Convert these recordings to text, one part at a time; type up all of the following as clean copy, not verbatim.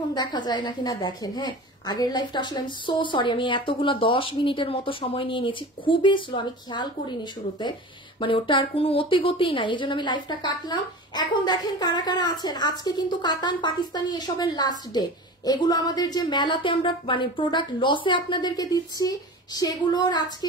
এখন দেখা যায় নাকি না দেখেন। হ্যাঁ, আগের লাইফটা আসলে আমি সো সরি, আমি এতগুলা 10 মিনিটের মতো সময় নিয়ে নিয়েছি, খুবই স্লো, আমি খেয়াল করিনি শুরুতে, মানে ওটার কোনো অতিগতি নাই, এই জন্য আমি লাইফটা কাটলাম। এখন দেখেন কারা কারা আছেন। আজকে কিন্তু কাতান পাকিস্তানি এসবের লাস্ট ডে। এগুলো আমাদের যে মেলাতে আমরা মানে প্রোডাক্ট লসে আপনাদেরকে দিচ্ছি সেগুলোর আজকে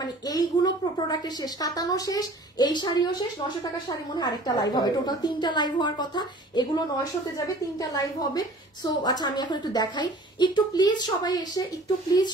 মানে এইগুলো প্রোডাক্টের শেষ, কাতানো শেষ, এই শাড়িও শেষ। 900 টাকার শাড়ি মনে হয় আরেকটা লাইভ হবে, টোটাল 3টা লাইভ হওয়ার কথা, এগুলো 900তে যাবে, 3টা লাইভ হবে। সো আচ্ছা আমি এখন একটু দেখাই, একটু প্লিজ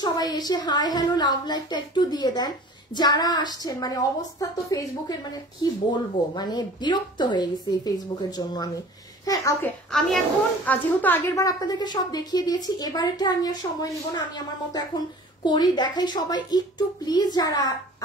সবাই এসে হাই হ্যালো লাভ লাইভটা একটু দিয়ে দেন যারা আসছেন। মানে অবস্থা তো ফেসবুকের মানে কি বলবো, মানে বিরক্ত হয়ে গেছি এই ফেসবুকের জন্য আমি। হ্যাঁ ওকে, আমি এখন যেহেতু আগের বার আপনাদেরকে সব দেখিয়ে দিয়েছি, এবারেটা আমি আর সময় নিব না, আমি আমার মতো এখন করি, দেখাই। সবাই একটু প্লিজ যারা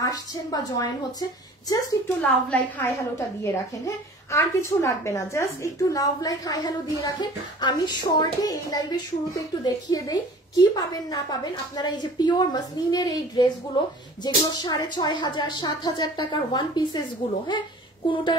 আসছেন বা জয়েন হচ্ছে জাস্ট একটু লাভ লাইক হাই হ্যালোটা দিয়ে রাখেন। হ্যাঁ, আর কিছু লাগবে না, জাস্ট একটু লাভ লাইক হাই হ্যালো দিয়ে রাখেন। আমি শর্টে এই লাইভের শুরুতে একটু দেখিয়ে দেই কি পাবেন না পাবেন আপনারা। এই যে পিওর মাসলিনের এই ড্রেসগুলো যেগুলো 6500 7000 টাকার ওয়ান পিসেস গুলো, হ্যাঁ কোনোটা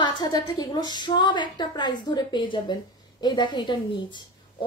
5000 থেকে, এগুলো সব একটা প্রাইস ধরে পেয়ে যাবেন। এই দেখেন এটা নিচ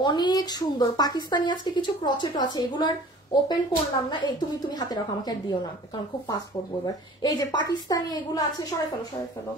অনেক সুন্দর পাকিস্তানি, আজকে কিছু ক্রচেটও আছে, এগুলোর ওপেন করলাম না। এই তুমি হাতে রাখো, আমাকে আর দিও না কারণ খুব ফাস্ট করবো এবার। এই যে পাকিস্তানি এগুলো আছে, সরাই ফেলো।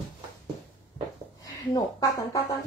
নো কাতান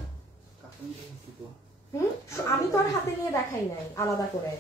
আমি তো আর হাতে নিয়ে দেখাই নাই আলাদা করে।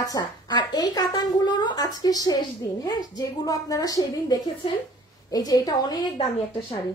আচ্ছা, আর এই কাতানগুলোরও আজকে শেষ দিন। হ্যাঁ, যেগুলো আপনারা সেই দিন দেখেছেন, এই যে এটা অনেক দামি একটা শাড়ি,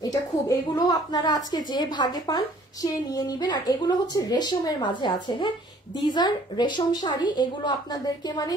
এটা খুব, এগুলো আপনারা আজকে যে ভাগে পান সে নিয়ে নিবেন। আর এগুলো হচ্ছে রেশমের মাঝে আছে। হ্যাঁ, দিজ আর রেশম শাড়ি, এগুলো আপনাদেরকে মানে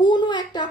কোনো একটা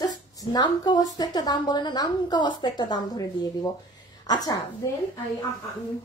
জাস্ট নাম কা ওয়াস্তে একটা দাম বলে না, নাম কা ওয়াস্তে একটা দাম ধরে দিয়ে দিব। আচ্ছা দেন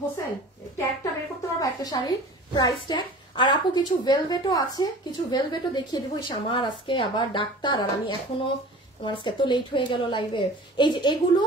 হোসেন ট্যাগটা বের করতে পারবো একটা শাড়ির প্রাইস ট্যাগ। আর আপু কিছু ভেলভেটও আছে, কিছু ভেলভেটও দেখিয়ে দিব। আমার আজকে আবার ডাক্তার, আর আমি এখনো আমার আজকে তো লেট হয়ে গেল লাইভে। এই যে এগুলো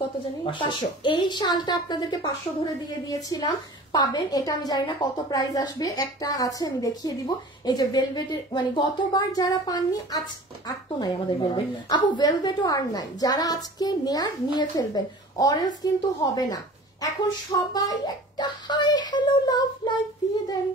কত জানি 500, এই শালটা আপনাদেরকে 500 ধরে দিয়ে দিয়েছিলাম, পাবেন। এটা আমি জানি না কত প্রাইস আসবে, একটা আছে আমি দেখিয়ে দিব। এই যে ভেলভেটের মানে গতবার যারা পাননি আজ আর তো নাই আমাদের ভেলভেট আপু, ভেলভেটও আর নাই, যারা আজকে নেয়ার নিয়ে ফেলবেন, অরেঞ্জ কিন্তু হবে না। এখন সবাই একটা হাই হ্যালো লাভ লাইক দিয়ে দেন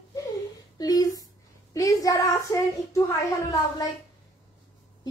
প্লিজ যারা আছেন একটু হাই হ্যালো লাভ লাইক।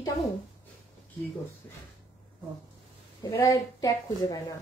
ইটামু কি করছে এবারে ট্যাগ খুঁজে পায় না।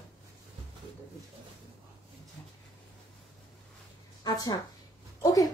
আচ্ছা ওকে,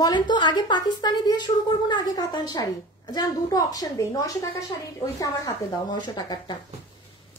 বলেন তো আগে পাকিস্তানি দিয়ে শুরু করবো না আগে কাতান শাড়ি? যেন দুটো অপশন দেই। 900 টাকার শাড়ি ওইটা আমার হাতে দাও, 900 টাকারটা,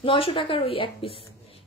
900 টাকার ওই এক পিস।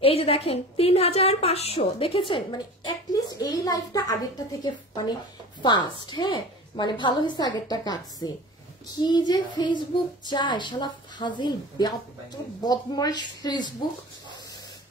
এই যে দেখেন 3500 দেখেছেন, মানে অ্যাটলিস্ট এই লাইফটা আগেরটা থেকে মানে ফাস্ট। হ্যাঁ, মানে ভালো হয়েছে আগেরটা কাটছে। কি যে ফেসবুক চায় শালা ফাজিল বদমাইশ ফেসবুক।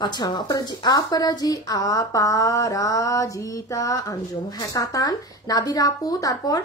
আচ্ছা আপারাজিতা আঞ্জুম, হ্যাঁ কাতান, নাদিরা আপু, তারপর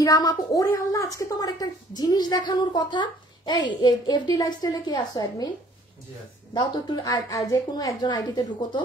ইরাম আপু। ওরে আল্লাহ, আজকে তোমার একটা জিনিস দেখানোর কথা। এই এফডি লাইফস্টাইলে কে আসো অ্যাডমিন দাও তো একটু, যে কোনো একজন আইডিতে ঢুকো তো।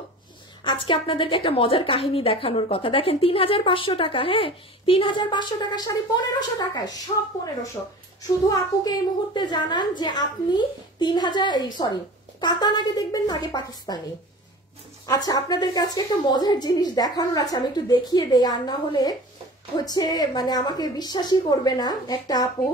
আজকে আপনাদেরকে একটা মজার কাহিনী দেখানোর কথা। দেখেন 3500 টাকা, হ্যাঁ 3500 টাকার শাড়ি 1500 টাকায়, সব 1500। শুধু আপুকে এই মুহূর্তে জানান যে আপনি 3000 কাতান আগে দেখবেন না আগে পাকিস্তানি। আচ্ছা আপনাদের কাছে একটা মজার জিনিস দেখানোর আছে, আমি একটু দেখিয়ে দেই, আর না হলে হচ্ছে মানে আমাকে বিশ্বাসই করবে না। একটা আপু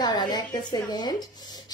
দাঁড়ান একটা সেকেন্ড,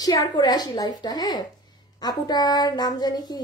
শেয়ার করে আসি লাইভটা। হ্যাঁ, আপুটার নাম জানি কি,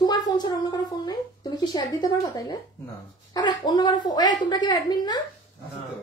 তোমার ফোন ছাড়া অন্য কারো ফোন নাই? তুমি কি শেয়ার দিতে পারবা তাইলে? না অন্য কারো ফোন। তোমরা কি অ্যাডমিন না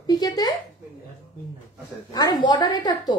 পিকেতে? আরে মডারেটর তো,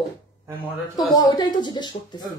তো ওইটাই তো জিজ্ঞেস করতেছি।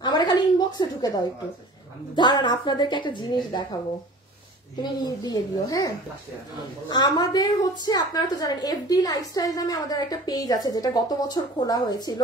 আমার খালি ইনবক্সে ঢুকে দাও একটু। দাঁড়ান আপনাদেরকে একটা জিনিস দেখাবো, তুমি দিয়ে দিও। হ্যাঁ, আমাদের হচ্ছে আপনারা তো জানেন এফডি লাইফস্টাইল নামে আমাদের একটা পেজ আছে যেটা গত বছর খোলা হয়েছিল।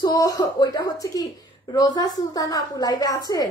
সো ওইটা হচ্ছে কি, রোজা সুলতানা আপু লাইভে আছেন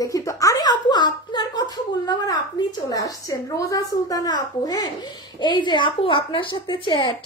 দেখি তো। আরে আপু আপনার কথা বললাম আর আপনি চলে আসছেন, রোজা সুলতানা আপু। হ্যাঁ, এই যে আপু আপনার সাথে চ্যাট,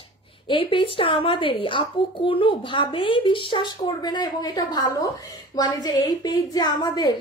এই পেজটা আমাদেরই। আপু কোনো ভাবেই বিশ্বাস করবে না, এবং এটা ভালো মানে যে এই পেজ যে আমাদের,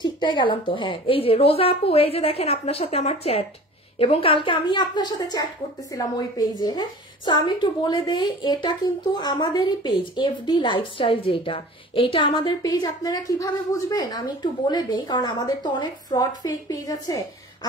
ঠিকটাই গেলাম তো। হ্যাঁ, এই যে রোজা আপু, এই যে দেখেন আপনার সাথে আমার চ্যাট, এবং কালকে আমি আপনার সাথে চ্যাট করতেছিলাম ওই পেজে। হ্যাঁ, সো আমি একটু বলে দেই, এটা কিন্তু আমাদেরই পেজ, এফডি লাইফস্টাইল যেটা, এটা আমাদের পেজ। আপনারা কিভাবে বুঝবেন আমি একটু বলে দেই, কারণ আমাদের তো অনেক ফ্রড ফেক পেজ আছে।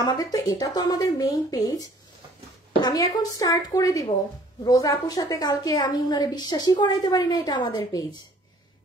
আমাদের তো এটা তো আমাদের মেইন পেজ। আমি এখন স্টার্ট করে দিব। রোজা আপুর সাথে কালকে আমি উনারে বিশ্বাসই করাইতে পারি না এটা আমাদের পেজ,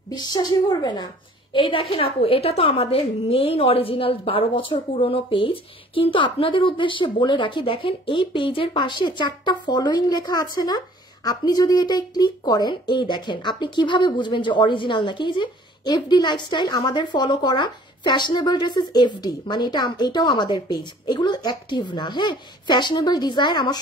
বিশ্বাসই করবে না। এই দেখেন আপু, এটা তো আমাদের মেইন অরিজিনাল 12 বছর পুরনো পেজ। কিন্তু আপনাদের উদ্দেশ্যে বলে রাখি, দেখেন এই পেজের পাশে 4টা ফলোইং লেখা আছে না, আপনি যদি এটাই ক্লিক করেন, এই দেখেন আপনি কিভাবে বুঝবেন যে অরিজিনাল নাকি। এই যে এফডি লাইফস্টাইল আমাদের ফলো করা, ফ্যাশনেবল ড্রেসেস এফডি, মানে এটাও আমাদের পেজ। এগুলো অ্যাক্টিভ না, হ্যাঁ। ফ্যাশনেবল ডিজাইন আমার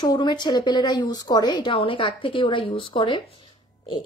শোরুমের ছেলেপেলেরা ইউজ করে, এটা অনেক আগ থেকে ওরা ইউজ করে।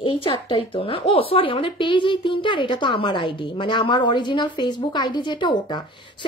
এই 4টাই তো না, ও সরি, আমাদের পেজ এই 3টা, আর এটা তো আমার আইডি, মানে আমার অরিজিনাল ফেসবুক আইডি যেটা ওটা। সো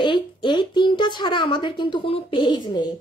এই 3টা ছাড়া আমাদের কিন্তু কোনো পেজ নেই।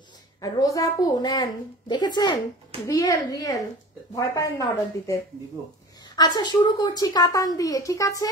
আর রোজা আপু নেন, দেখেছেন, রিয়েল রিয়েল, ভয় পায় না অর্ডার দিতে। আচ্ছা শুরু করছি কাতান দিয়ে, ঠিক আছে,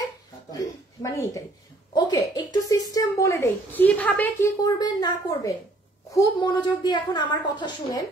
মানে এটাই। ওকে, একটু সিস্টেম বলে দেই কিভাবে কি করবেন না করবেন, খুব মনোযোগ দিয়ে এখন আমার কথা শুনেন।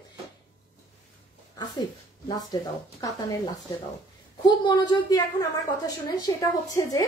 আসিফ লাস্টে দাও, কাতানের লাস্টে দাও, খুব মনোযোগ দিয়ে এখন আমার কথা শুনেন। সেটা হচ্ছে যে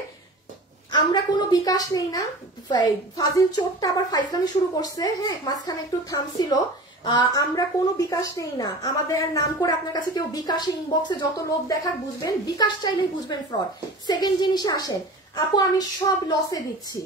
আমরা কোনো বিকাশ নেই না, ফাজিল চোটটা আবার ফাইজলামি শুরু করছে, হ্যাঁ, মাঝখানে একটু থামছিল। আমরা কোনো বিকাশ নেই না, আমাদের নাম করে আপনার কাছে কেউ বিকাশে ইনবক্সে যত লোভ দেখার বুঝবেন, বিকাশ চাইলেই বুঝবেন ফ্রড। সেকেন্ড জিনিসে আসেন, আপু আমি সব লসে দিচ্ছি,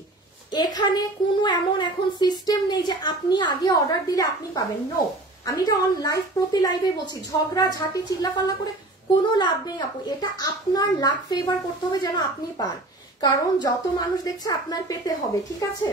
এখানে কোনো এমন এখন সিস্টেম নেই যে আপনি আগে অর্ডার দিলে আপনি পাবেন, নো। আমি এটা অন লাইভ, প্রতি লাইভে বলছি, ঝগড়া ঝাঁটি চিল্লাপাল্লা করে কোনো লাভ নেই আপু। এটা আপনার লাক ফেভার করতে হবে যেন আপনি পান, কারণ যত মানুষ দেখছে আপনার পেতে হবে, ঠিক আছে।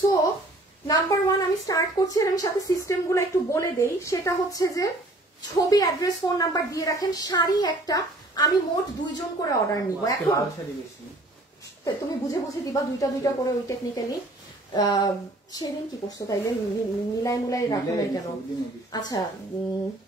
সো নাম্বার 1 আমি স্টার্ট করছি, আর আমি সাথে সিস্টেম গুলো একটু বলে দেই। সেটা হচ্ছে যে ছবি, অ্যাড্রেস, ফোন নাম্বার দিয়ে রাখেন। শাড়ি একটা, আমি মোট 2 জন করে অর্ডার নিব। এখন তুমি বুঝে বুঝে দিবা, দুইটা দুইটা করে, ওই টেকনিক্যালি। সেদিন কি করছো তাইলে, মিলাই মুলাই রাখো না কেন? আচ্ছা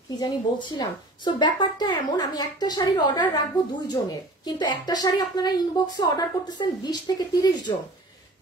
কি জানি বলছিলাম। সো ব্যাপারটা এমন, আমি একটা শাড়ির অর্ডার রাখবো 2 জনের, কিন্তু একটা শাড়ি আপনারা ইনবক্সে অর্ডার করতেছেন 20 থেকে 30 জন।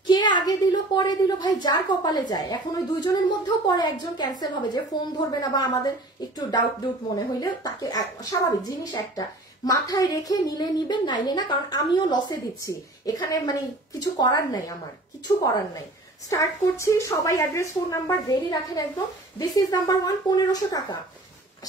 কে আগে দিল পরে দিল ভাই, যার কপালে যায়। এখন ওই 2 জনের মধ্যেও পরে একজন ক্যান্সেল হবে, যে ফোন ধরবে না বা আমাদের একটু ডাউট মনে হইলে তাকে, স্বাভাবিক জিনিস একটা মাথায় রেখে নিলে নিবেন, নাইলে না, কারণ আমিও লসে দিচ্ছি এখানে, মানে কিছু করার নাই, আমার কিছু করার নাই। স্টার্ট করছি, সবাই অ্যাড্রেস ফোন নাম্বার রেডি রাখেন একদম। দিস ইজ নাম্বার 1, 1500 টাকা।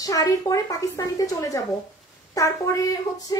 শাড়ির পরে পাকিস্তানিতে চলে যাব, তারপরে হচ্ছে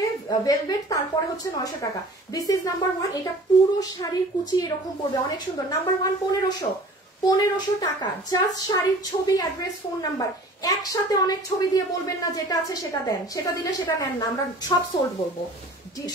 ভেলভেট, তারপরে হচ্ছে 900 টাকা। দিস ইজ নাম্বার 1, এটা পুরো শাড়ির কুচি এরকম পড়বে, অনেক সুন্দর। নাম্বার 1 1500 টাকা, জাস্ট শাড়ির ছবি, অ্যাড্রেস, ফোন নাম্বার। একসাথে অনেক ছবি দিয়ে বলবেন না যেটা আছে সেটা দেন, সেটা দিলে সেটা নেন না, আমরা সব সোল্ড বলবো।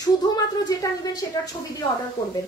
শুধুমাত্র যেটা নিবেন সেটার ছবি দিয়ে অর্ডার করবেন,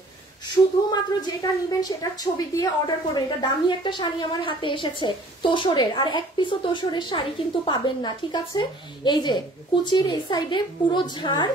শুধুমাত্র যেটা নিবেন সেটার ছবি দিয়ে অর্ডার করবেন। এটা দামি একটা শাড়ি আমার হাতে এসেছে তোসরের, আর এক পিসও তোসরের শাড়ি কিন্তু পাবেন না, ঠিক আছে। এই যে কুচির এই সাইডে পুরো ঝাড়,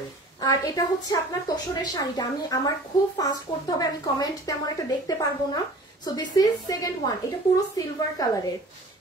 আর এটা হচ্ছে আপনার তোসরের শাড়িটা। আমার খুব ফাস্ট করতে হবে, আমি কমেন্ট তেমন একটা দেখতে পারবো না। সো দিস ইজ সেকেন্ড 1, এটা পুরো সিলভার কালারের।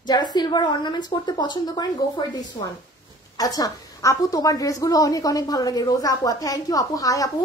যারা সিলভার অর্নামেন্টস পড়তে পছন্দ করেন, গো ফর দিস 1। আচ্ছা আপু তোমার ড্রেসগুলো অনেক অনেক ভালো লাগে। রোজা আপু, থ্যাংক ইউ আপু। হাই আপু,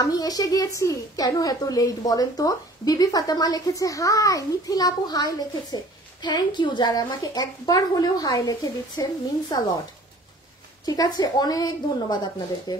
আমি এসে গিয়েছি, কেন এত লেট বলেন তো? বিবি ফাতেমা লিখেছে হাই, মিথিলা আপু হাই লিখেছে, থ্যাংক ইউ। যারা আমাকে একবার হলেও হাই লিখে দিচ্ছেন, মিনস আ লট, ঠিক আছে, অনেক ধন্যবাদ আপনাদেরকে।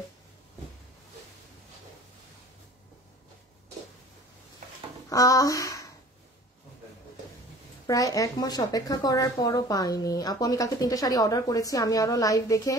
প্রায় 1 মাস অপেক্ষা করার পরও পাইনি আপু। আমি কালকে 3টা শাড়ি অর্ডার করেছি, আমি আরো লাইভ দেখে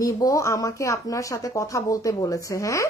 নিব, আমাকে আপনার সাথে কথা বলতে বলেছে। হ্যাঁ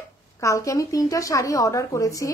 কালকে আমি 3টা শাড়ি অর্ডার করেছি,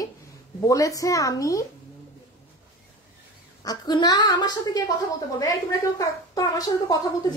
বলেছে আমি, না আমার সাথে কে কথা বলতে বলবে? এই তোমরা কেউ তো আমার সাথে তো কথা বলতে,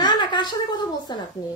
না না, কার সাথে কথা বলছেন আপনি?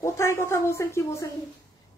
কোথায় কথা বলছেন, কি বলছেন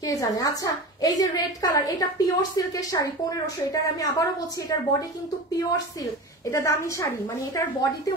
কে জানে। আচ্ছা এই যে রেড কালার, এটা পিওর সিল্কের শাড়ি, 1500। এটার আমি আবারও বলছি, এটার বডি কিন্তু পিওর সিল্ক, এটা দামি শাড়ি, মানে এটার বডিতে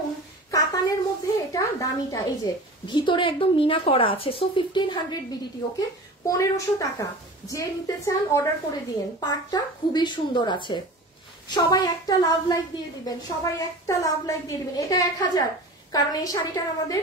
কাতানের মধ্যে এটা দামিটা, এই যে ভিতরে একদম মিনা করা আছে। সো 1500 বিডিটি, ওকে, 1500 টাকা। যে নিতে চান অর্ডার করে দিয়েন, পার্টটা খুবই সুন্দর আছে। সবাই একটা লাভ লাইক দিয়ে দিবেন, সবাই একটা লাভ লাইক দিয়ে দিবেন। এটা 1000, কারণ এই শাড়িটার আমাদের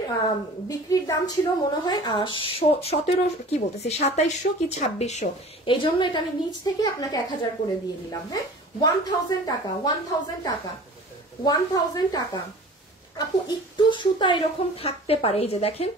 বিক্রির দাম ছিল মনে হয় 17, কি বলতেছি 2700 কি 2600, এই জন্য এটা আমি নিচ থেকে আপনাকে 1000 করে দিয়ে দিলাম। হ্যাঁ 1000 টাকা, 1000 টাকা, 1000 টাকা। আপু একটু সুতা এরকম থাকতে পারে, এই যে দেখেন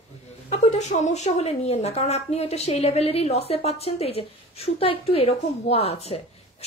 আপু, এটা সমস্যা হলে নিয়েন না, কারণ আপনি ওইটা সেই লেভেলেরই লসে পাচ্ছেন। তো এই যে সুতা একটু এরকম হওয়া আছে,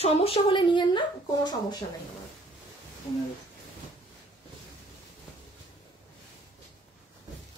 সমস্যা হলে নিয়েন না, কোনো সমস্যা নাই আমার।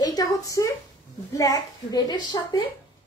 এইটা হচ্ছে ব্ল্যাক রেডের সাথে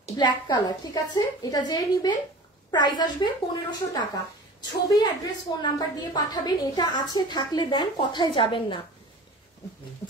ব্ল্যাক কালার, ঠিক আছে? এটা যে নিবেন প্রাইস আসবে 1500 টাকা। ছবি, অ্যাড্রেস, ফোন নাম্বার দিয়ে পাঠাবেন। এটা আছে, থাকলে দেন, কথায় যাবেন না,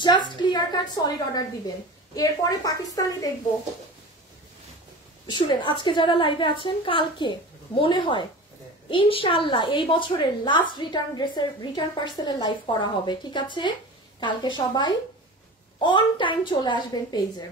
just clear cut solid order দিবেন। এরপরে পাকিস্তানি দেখবো। শুনেন, আজকে যারা লাইভে আছেন, কালকে মনে হয় ইনশাআল্লাহ এই বছরের লাস্ট রিটার্ন পার্সেলের লাইভ করা হবে, ঠিক আছে? কালকে সবাই অন টাইম চলে আসবেন পেজে।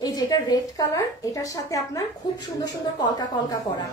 এই যে এটা রেড কালার, এটার সাথে আপনার খুব সুন্দর সুন্দর কলকা কলকা করা।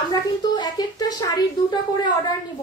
আমরা কিন্তু এক একটা শাড়ির 2টা করে অর্ডার নিব।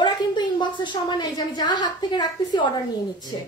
ওরা কিন্তু ইনবক্সের সময় নেই যে আমি যা হাত থেকে রাখতেছি অর্ডার নিয়ে নিচ্ছে।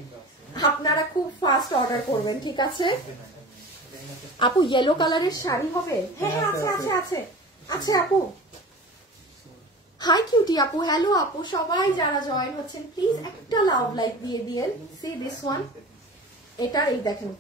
আপনারা খুব ফাস্ট অর্ডার করবেন, ঠিক আছে? আপু ইয়েলো কালারের শাড়ি হবে? হ্যাঁ আছে আছে আছে আছে আপু। হাই কিউটি আপু, হ্যালো আপু, সবাই যারা জয়েন হচ্ছেন প্লিজ একটা লাভ লাইক দিয়ে দিয়েন। সি দিস ওয়ান, এটা এই দেখেন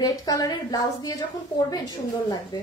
রেড কালারের ব্লাউজ দিয়ে যখন পরবেন সুন্দর লাগবে।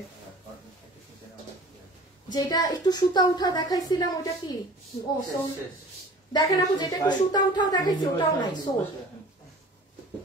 যেটা একটু সুতা উঠা দেখাইছিলাম ওটা কি? ও সোল, দেখেন আপু, যেটা একটু সুতা উঠাও দেখাইছি ওটাও নাই, সোল।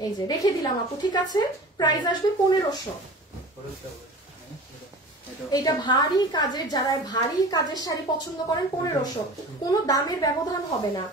এই যে রেখে দিলাম আপু, ঠিক আছে? প্রাইস আসবে 1500। এটা ভারী কাজের, যারা ভারী কাজের শাড়ি পছন্দ করেন 1500, কোনো দামের ব্যবধান হবে না।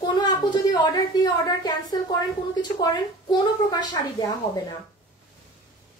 কোনো আপু যদি অর্ডার দিয়ে অর্ডার ক্যান্সেল করেন, কোনো কিছু করেন, কোনো প্রকার শাড়ি দেয়া হবে না,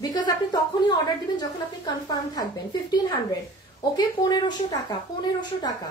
বিকজ আপনি তখনই অর্ডার দিবেন যখন আপনি কনফার্ম থাকবেন। 1500, ওকে? 1500 টাকা, 1500 টাকা।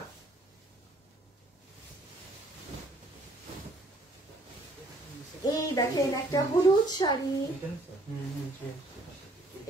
এই দেখেন একটা হলুদ শাড়ি,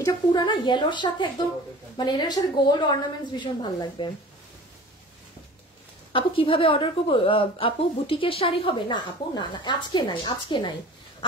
এটা পুরানা ইয়েলোর সাথে একদম, মানে এটার সাথে গোল্ড অর্নামেন্টস ভীষণ ভালো লাগবে। আপু কিভাবে অর্ডার করবো? আপু বুটিকের শাড়ি হবে? না আপু, না না, আজকে নাই, আজকে নাই,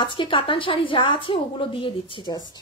আজকে কাতান শাড়ি যা আছে ওগুলো দিয়ে দিচ্ছি জাস্ট।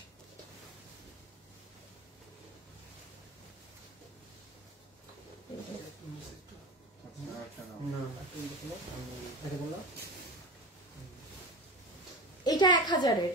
এটা 1000-এর,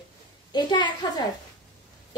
এটা 1000,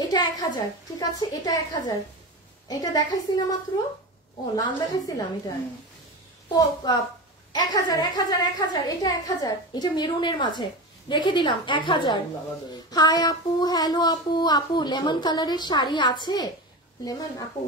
এটা 1000, ঠিক আছে? এটা 1000, এটা দেখাইছি না মাত্র? ও লাল দেখাইছিলাম, এটা ও 1000, 1000, 1000, এটা 1000, এটা মেরুনের মাঝে রেখে দিলাম 1000। হাই আপু, হ্যালো আপু। আপু লেমন কালারের শাড়ি আছে? লেমন আপু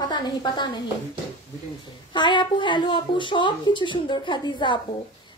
পাতা নেই, পাতা নেই। হাই আপু, হ্যালো আপু, সব কিছু সুন্দর। খাদিজা আপু,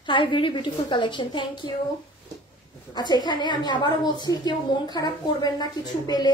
hi, very beautiful collection, thank you. আচ্ছা, এখানে আমি আবারও বলছি, কেউ মন খারাপ করবেন না, কিছু পেলে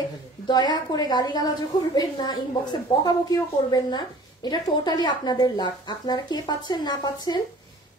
দয়া করে গালিগালাজও করবেন না, ইনবক্সে বকাবকিও করবেন না। এটা টোটালি আপনাদের লাক, আপনারা কে পাচ্ছেন না পাচ্ছেন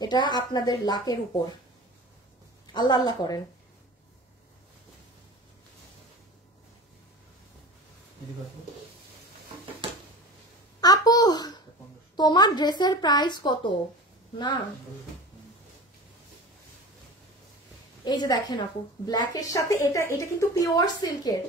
এটা আপনাদের লাকের উপর, আল্লাহ আল্লাহ করেন। আপু তোমার ড্রেসের প্রাইস কত? না এই যে দেখেন আপু, ব্ল্যাক এর সাথে এটা, এটা কিন্তু পিওর সিল্কের,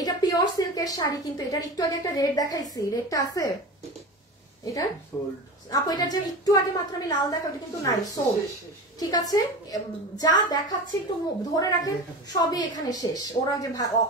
এটা পিওর সিল্কের শাড়ি, কিন্তু এটার একটু আগে একটা রেড দেখাইছি, রেডটা আছে এটা আপু, এটার যে একটু আগে মাত্র আমি লাল দেখাবো কিন্তু নাই, সোল, ঠিক আছে? যা দেখাচ্ছে একটু ধরে রাখেন, সবই এখানে শেষ। ওরা যে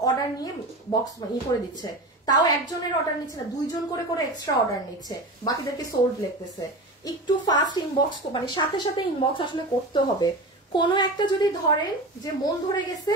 অর্ডার নিয়ে বক্স ই করে দিচ্ছে, তাও একজনের অর্ডার নিচ্ছে না, 2 জন করে করে এক্সট্রা অর্ডার নিচ্ছে, বাকিদেরকে সোল্ড লিখতেছে। একটু ফাস্ট ইনবক্স, মানে সাথে সাথে ইনবক্স আসলে করতে হবে। কোনো একটা যদি ধরেন যে মন ধরে গেছে,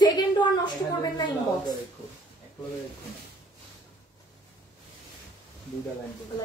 সেকেন্ড আর নষ্ট করবেন না ইনবক্স।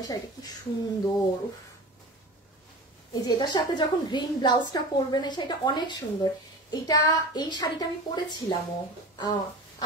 শাড়িটা কি সুন্দর, এই যে এটার সাথে যখন গ্রিন ব্লাউজটা পরবেন, এই শাড়িটা অনেক সুন্দর। এটা, এই শাড়িটা আমি পরেছিলাম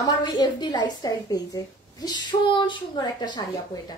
আমার ওই এফডি লাইফস্টাইল পেজে, ভীষণ সুন্দর একটা শাড়ি আপু এটা।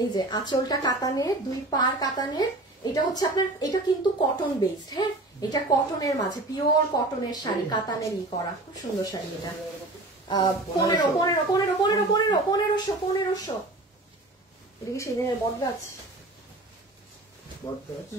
এই যে আঁচলটা কাতানের, 2 পার কাতানের, এটা হচ্ছে আপনার, এটা কিন্তু কটন বেসড, হ্যাঁ, এটা কটনের মাঝে, পিওর কটনের শাড়ি, কাতানের ই করা, খুব সুন্দর শাড়ি এটা। 1500। এটা কি সেই দিনের বট গাছ?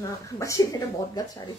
না, বা সেটা বট গাছ শাড়ি।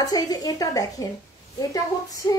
আচ্ছা, এই যে এটা দেখেন, এটা হচ্ছে,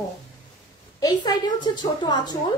ও এই সাইডে হচ্ছে ছোট আঁচল,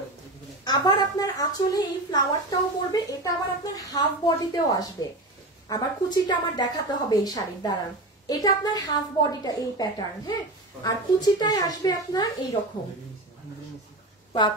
আবার আপনার আঁচলে এই ফ্লাওয়ারটাও পড়বে, এটা আবার আপনার হাফ বডিতেও আসবে। আবার কুচিটা আমার দেখাতে হবে এই শাড়ির, দাঁড়ান। এটা আপনার হাফ বডিটা এই প্যাটার্ন, হ্যাঁ, আর কুচিটাই আসবে আপনার এইরকম।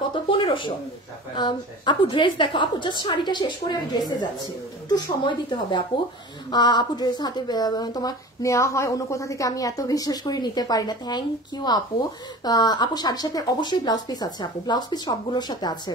কত? 1500। আপু ড্রেস দেখো আপু, জাস্ট শাড়িটা শেষ করে আমি ড্রেসে যাচ্ছি, একটু সময় দিতে হবে আপু। আপু ড্রেস হাতে তোমার নেওয়া হয় অন্য কোথা থেকে, আমি এত বিশ্বাস করে নিতে পারি না। থ্যাংক ইউ আপু। আপু শাড়ির সাথে অবশ্যই ব্লাউজ পিস আছে আপু, ব্লাউজ পিস সবগুলোর সাথে আছে।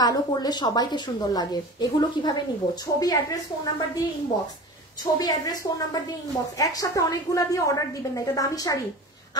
কালো পরলে সবাইকে সুন্দর লাগে। এগুলো কিভাবে নিব? ছবি, অ্যাড্রেস, ফোন নাম্বার দিয়ে ইনবক্স, ছবি, অ্যাড্রেস, ফোন নাম্বার দিয়ে ইনবক্স। একসাথে অনেকগুলা দিয়ে অর্ডার দিবেন না, এটা দামি শাড়ি।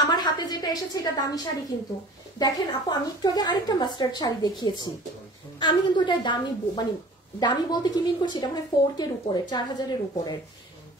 আমার হাতে যেটা এসেছে এটা দামি শাড়ি কিন্তু। দেখেন আপু, আমি একটু আগে আরেকটা মাস্টার্ড শাড়ি দেখিয়েছি, আমি কিন্তু এটা দামি, মানে দামি বলতে কি মিন করছি, এটা মানে 4K এর উপরে, 4000-এর উপরের।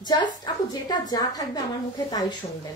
জাস্ট আপু যেটা যা থাকবে আমার মুখে তাই শুনবেন।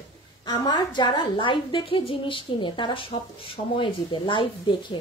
আমার যারা লাইভ দেখে জিনিস কিনে তারা সব সময় জিতে, লাইভ দেখে।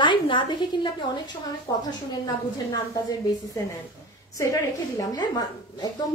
লাইভ না দেখে কিনলে আপনি অনেক সময় অনেক কথা শুনেন না, বুঝেন না, আন্দাজের বেসিসে নেন। সেটা রেখে দিলাম, হ্যাঁ, একদম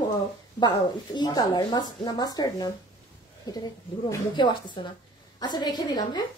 ই কালার, মাস্টার্ড না, এটাকে ধরো মুখেও আসতেছে না। আচ্ছা রেখে দিলাম, হ্যাঁ।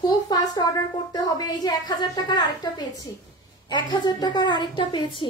খুব ফাস্ট অর্ডার করতে হবে। এই যে 1000 টাকার আরেকটা পেয়েছি, 1000 টাকার আরেকটা পেয়েছি।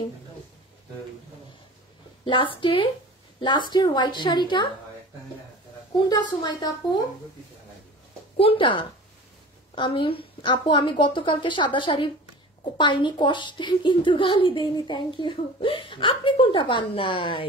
লাস্টের হোয়াইট শাড়িটা কোনটা সুমাইতা আপু? কোনটা? আমি গতকালকে সাদা শাড়ি পাইনি, কষ্টে কিন্তু গালি দেয়নি। Thank you. আপনি কোনটা পান নাই?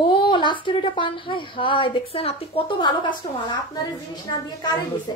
ও লাস্টের এটা পান? হাই হাই, দেখছেন আপনি কত ভালো কাস্টমার। আপনার জিনিস না দিয়ে কারে দিছে?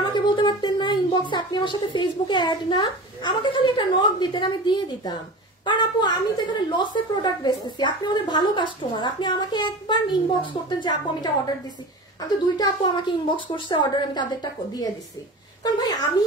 আমাকে বলতে পারতেন না ইনবক্সে, আপনি আমার সাথে ফেসবুকে অ্যাড না, আমাকে খালি একটা নক দিতেন, আমি দিয়ে দিতাম। কারণ আপু আমি তো এখানে লসে প্রোডাক্ট বেচতেছি, আপনি আমাদের ভালো কাস্টমার। আপনি আমাকে একবার ইনবক্স করতেন যে আপু আমি এটা অর্ডার দিছি। আমি তো 2টা আপু আমাকে ইনবক্স করছে অর্ডার, আমি তাদেরটা দিয়ে দিছি। কারণ ভাই আমি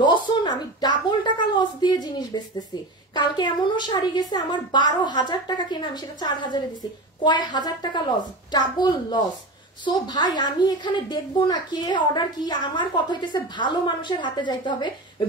লসও না, আমি ডাবল টাকা লস দিয়ে জিনিস বেচতেছি। কালকে এমনও শাড়ি গেছে আমার 12,000 টাকা কেনা, আমি সেটা 4000-এ দিছি, কয় হাজার টাকা লস, ডাবল লস। সো ভাই আমি এখানে দেখবো না কে অর্ডার কি, আমার কথা হইতেছে ভালো মানুষের হাতে যাইতে হবে,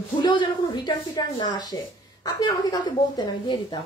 ভুলেও যেন কোনো রিটার্ন ফিটার্ন না আসে। আপনি আমাকে কালকে বলতেন, আমি দিয়ে দিতাম।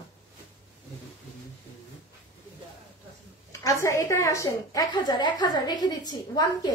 আচ্ছা এটাই আসেন, 1000 রেখে দিচ্ছি, 1K।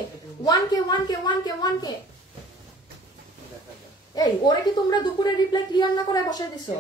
এই ওরে কি তোমরা দুপুরে রিপ্লাই ক্লিয়ার না করে বসাই দিছো?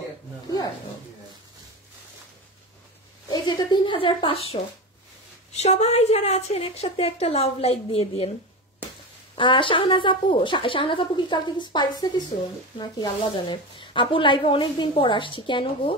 ক্লিয়ার। এই যেটা 3500। সবাই যারা আছেন একসাথে একটা লাভ লাইক দিয়ে দিন। শাহনাজ আপু কি কালকে কি স্পাইসে কিছু নাকি আল্লাহ জানে। আপু লাইভে অনেকদিন পর আসছি, কেন গো?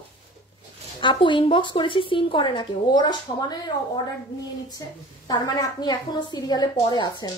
আপু ইনবক্স করেছি, সিন করে নাকি? ওরা সমানে অর্ডার নিয়ে নিচ্ছে, তার মানে আপনি এখনো সিরিয়ালে পরে আছেন।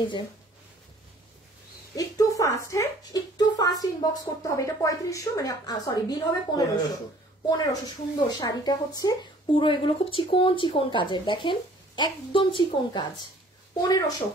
এই যে একটু ফাস্ট, হ্যাঁ একটু ফাস্ট ইনবক্স করতে হবে। এটা 3500, মানে সরি বিল হবে 1500। সুন্দর শাড়িটা হচ্ছে পুরো এগুলো খুব চিকন চিকন কাজের, দেখেন একদম চিকন কাজ। 1500।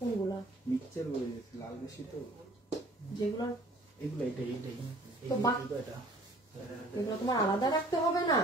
কোনগুলা? মিক্সচার হয়ে গেছে, লাল বেশি তো, যেগুলো এগুলো এটাই তো এগুলো তোমার আলাদা রাখতে হবে না।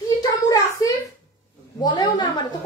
কিটা মুড়ে আসিফ বলেও না আমার তো,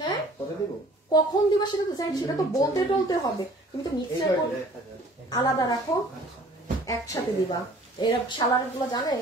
হ্যাঁ কখন দিবা সেটা তো জানি, সেটা তো বলতে টলতে হবে। তুমি তো মিক্সচার আলাদা রাখো, একসাথে দিবা। এরা শালার গুলো জানে,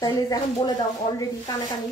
তাইলে এখন বলে দাও অলরেডি কানাকানি।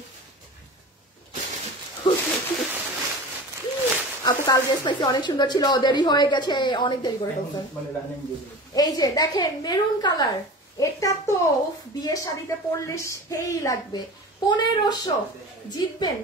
আপু কাল ড্রেস পাইছি, অনেক সুন্দর ছিল, দেরি হয়ে গেছে, অনেক দেরি করে ফেলছেন। এই যে দেখেন মেরুন কালার, এটা তো বিয়ের শাড়িতে পরলে সেই লাগবে। 1500 জিতবেন,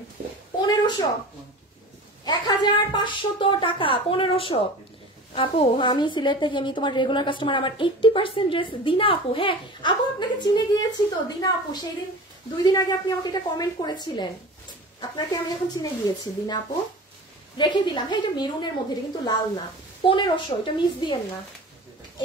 1500, 1500 টাকা, 1500। আপু আমি সিলেট থেকে, আমি তোমার রেগুলার কাস্টমার, আমার 80% ড্রেস। দিনা আপু, হ্যাঁ আপু আপনাকে চিনে গিয়েছি তো, দিনা আপু সেই দিন 2 দিন আগে আপনি আমাকে এটা কমেন্ট করেছিলেন, আপনাকে আমি এখন চিনে গিয়েছি। দিনা আপু রেখে দিলাম, হ্যাঁ এটা মেরুনের মধ্যে, এটা কিন্তু লাল না। 1500, এটা মিস দিয়েন না।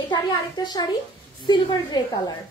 এটারই আরেকটা শাড়ি সিলভার গ্রে কালার,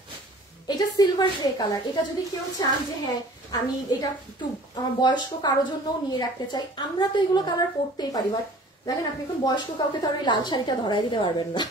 এটা সিলভার গ্রে কালার। এটা যদি কেউ চান যে হ্যাঁ আমি এটা একটু আমার বয়স্ক কারোর জন্য নিয়ে রাখতে চাই, আমরা তো এগুলো কালার পরতেই পারি, বাট দেখেন আপনি এখন বয়স্ক কাউকে তো আর ওই লাল শাড়িটা ধরাই দিতে পারবেন না,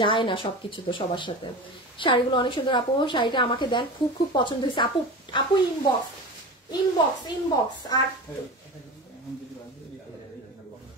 যায় না সবকিছু তো সবার সাথে। শাড়িগুলো অনেক সুন্দর আপু, শাড়িটা আমাকে দেন, খুব খুব পছন্দ হয়েছে আপু। আপু ইনবক্স আর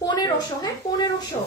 1500, হ্যাঁ 1500।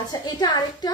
আচ্ছা এটা আরেকটা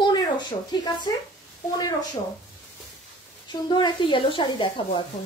1500, ঠিক আছে 1500। সুন্দর একটা ইয়েলো শাড়ি দেখাবো এখন।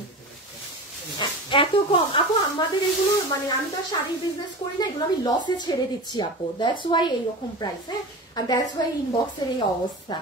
এত কম আপু, আমাদের এগুলো মানে আমি তো শাড়ির বিজনেস করি না, এগুলো আমি লসে ছেড়ে দিচ্ছি আপু, দ্যাটস ওয়াই এইরকম প্রাইস। হ্যাঁ, আর দ্যাটস ওয়াই ইনবক্সের এই অবস্থা।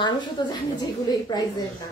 মানুষও তো জানে যে এগুলো এই প্রাইসের না।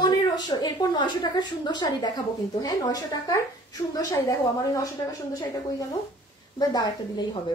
1500। এরপর 900 টাকার সুন্দর শাড়ি দেখাবো কিন্তু। হ্যাঁ, 900 টাকার সুন্দর শাড়ি দেখাবো। আমার ওই 900 টাকার সুন্দর শাড়িটা কই গেল? দাঁড়াটা দিলেই হবে।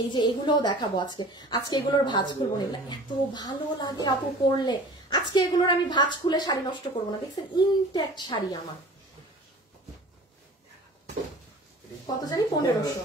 এই যে এগুলোও দেখাবো আজকে। আজকে এগুলোর ভাঁজ খুলবো না, এত ভালো লাগে আপু পরলে। আজকে এগুলোর আমি ভাঁজ খুলে শাড়ি নষ্ট করবো না। দেখছেন ইনট্যাক্ট শাড়ি আমার, কত জানি 1500।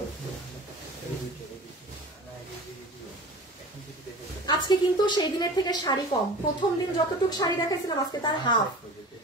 আজকে কিন্তু সেই দিনের থেকে শাড়ি কম। প্রথম দিন যতটুকু শাড়ি দেখাইছিলাম আজকে তার হাফ।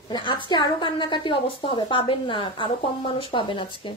মানে আজকে আরো কান্নাকাটি অবস্থা হবে, পাবেন না, আরো কম মানুষ পাবেন আজকে।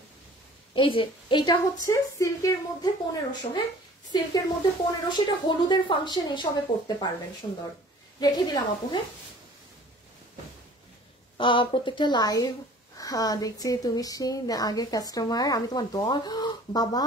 এই যে এইটা হচ্ছে সিল্কের মধ্যে 1500। হ্যাঁ, সিল্কের মধ্যে 1500। এটা হলুদের ফাংশন এসবে পড়তে পারবেন। সুন্দর রেখে দিলাম আপু। হ্যাঁ, প্রত্যেকটা লাইভ দেখছি তুমি সেই আগে কাস্টমার। আমি তোমার বাবা,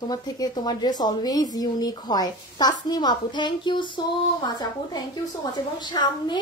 তোমার থেকে তোমার ড্রেস অলওয়েজ ইউনিক হয়। তাসনিম আপু, থ্যাংক ইউ সো মাচ আপু, থ্যাংক ইউ সো মাচ। এবং সামনে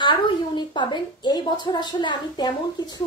আরো ইউনিক পাবেন। এই বছর আসলে আমি তেমন কিছু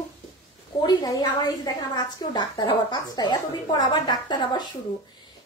করি নাই। আমার এই যে দেখেন, আমার আজকেও ডাক্তার আবার 5টায়, এতদিন পর আবার ডাক্তার আবার শুরু।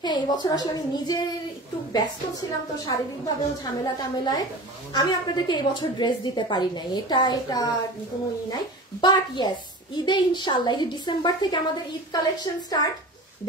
হ্যাঁ, এই বছর আসলে আমি নিজে একটু ব্যস্ত ছিলাম তো শারীরিক ভাবেও ঝামেলা টামেলায় আমি আপনাদেরকে এই বছর ড্রেস দিতে পারি নাই। এটা কোনো ই নাই। বাট ইয়েস, ঈদে ইনশাল্লাহ, এই যে ডিসেম্বর থেকে আমাদের ঈদ কালেকশন স্টার্ট,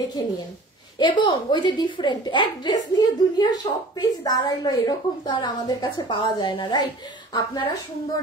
দেখে নিয়েন। এবং ওই যে ডিফারেন্ট এক ড্রেস নিয়ে দুনিয়ার সব পেজ দাঁড়াইলো, এরকম তো আর আমাদের কাছে পাওয়া যায় না, রাইট? আপনারা সুন্দর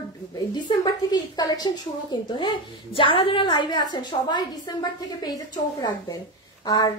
ডিসেম্বর থেকে ঈদ কালেকশন শুরু কিন্তু। হ্যাঁ, যারা যারা লাইভে আছেন সবাই ডিসেম্বর থেকে পেজে চোখ রাখবেন। আর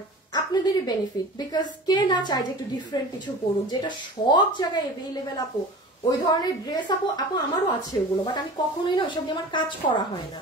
আপনাদেরই বেনিফিট, বিকজ কে না চায় যে একটু ডিফারেন্ট কিছু পড়ুক, যেটা সব জায়গায় অ্যাভেলেবেল আপু। ওই ধরনের ড্রেস আপু আমারও আছে ওগুলো, বাট আমি কখনোই না ওইসব নিয়ে আমার কাজ করা হয় না।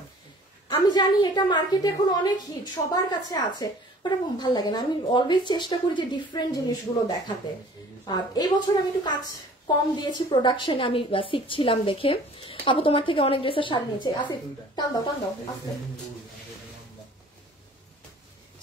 আমি জানি এটা মার্কেটে এখন অনেক হিট, সবার কাছে আছে, বাট আমার ভালো লাগে না। আমি অলওয়েজ চেষ্টা করি যে ডিফারেন্ট জিনিসগুলো দেখাতে। আর এই বছর আমি একটু কাজ কম দিয়েছি প্রোডাকশনে, আমি শিখছিলাম দেখে। আপু তোমার থেকে অনেক ড্রেসের শাড়ি নিয়েছে। আসিফ, টান দাও আস্তে।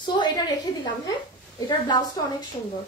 সো এটা রেখে দিলাম। হ্যাঁ, এটার ব্লাউজটা অনেক সুন্দর।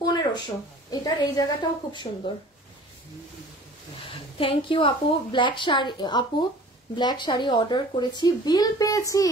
1500। এটার এই জায়গাটাও খুব সুন্দর। থ্যাংক ইউ আপু। ব্ল্যাক শাড়ি আপু, ব্ল্যাক শাড়ি অর্ডার করেছি, বিল পেয়েছি।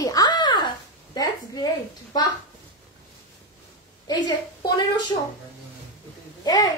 দ্যাটস গ্রেট, বাহ। এই যে 1500।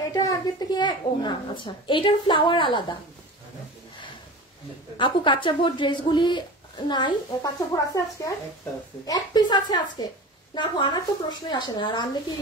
এটা আগের থেকে ও না, আচ্ছা এইটার ফ্লাওয়ার আলাদা। আপু কাঁচা ভোর ড্রেসগুলি নাই, কাঁচা ভোর আছে আজকে, এক পিস আছে আজকে না। আনার তো প্রশ্নই আসে না। আর আনলে কি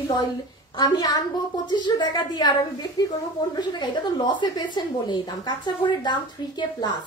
আমি আনবো 2500 টাকা দিয়ে আর আমি বিক্রি করবো 1500 টাকা? এটা তো লসে পেয়েছেন বলেই দাম। কাঁচা ভোরের দাম 3K প্লাস,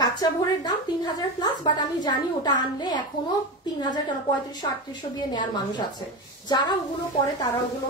কাঁচা ভোরের দাম 3000 প্লাস। বাট আমি জানি ওটা আনলে এখনো 3000 কেন 3500-3800 দিয়ে নেওয়ার মানুষ আছে। যারা ওগুলো পরে তারা ওগুলো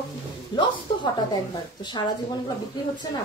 লস তো হঠাৎ একবার, তো সারা জীবন ওগুলো বিক্রি হচ্ছে না,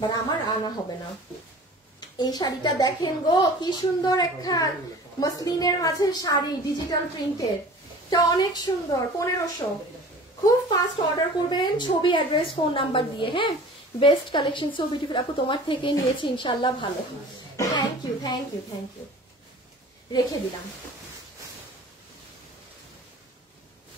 বাট আমার আনা হবে না। এই শাড়িটা দেখেন গো, কি সুন্দর একখান মসলিনের মাঝে শাড়ি, ডিজিটাল প্রিন্টের, এটা অনেক সুন্দর। 1500। খুব ফাস্ট অর্ডার করবেন, ছবি, অ্যাড্রেস, ফোন নাম্বার দিয়ে। হ্যাঁ, বেস্ট কালেকশন, সো বিউটিফুল আপু, তোমার থেকে নিয়েছি ইনশাল্লাহ ভালো। Thank you thank you thank you. রেখে দিলাম।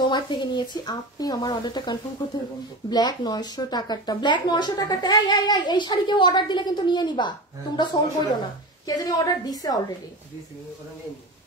তোমার থেকে নিয়েছি, আপনি আমার অর্ডারটা কনফার্ম করতে হবে। ব্ল্যাক 900 টাকারটা, ব্ল্যাক 900 টাকারটা। এই শাড়ি কেউ অর্ডার দিলে কিন্তু নিয়ে নিবা, তোমরা সলভ করো না। কে জানি অর্ডার দিছে অলরেডি।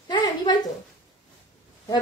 হ্যাঁ, নিবাই তো।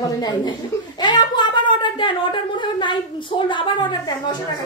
বলে নাই নাই। এই আপু আবার অর্ডার দেন, অর্ডার মনে হয় নাই, সোল্ড, আবার অর্ডার দেন 900 টাকা।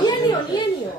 নিয়ে নিও।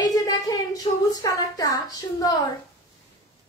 এই যে দেখেন সবুজ কালারটা সুন্দর।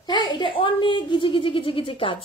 হ্যাঁ, এটা অনেক গিজি গিজি গিজি গিজি কাজ।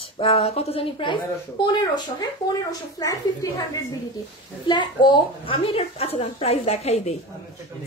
কত জানি প্রাইস? 1500। হ্যাঁ, 1500 ফ্ল্যাট 1500 বিডিটি ফ্ল্যাট। ও আমি এটা আচ্ছা প্রাইস দেখাই দেই।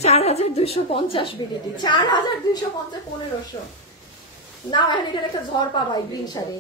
4250 বিডিটি, 4250, 1500 না। এখন এটার একটা ঝড় পাবাই গ্রিন শাড়ি।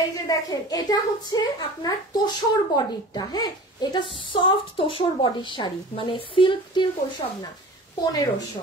এই যে দেখেন, এটা হচ্ছে আপনার তোষর বডিটা। হ্যাঁ, এটা সফট তোষর বডির শাড়ি, মানে সিল্ক টিল্ক ওইসব না। 1500।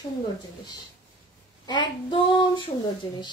সুন্দর জিনিস, একদম সুন্দর জিনিস।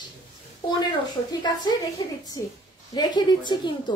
1500। ঠিক আছে, রেখে দিচ্ছি কিন্তু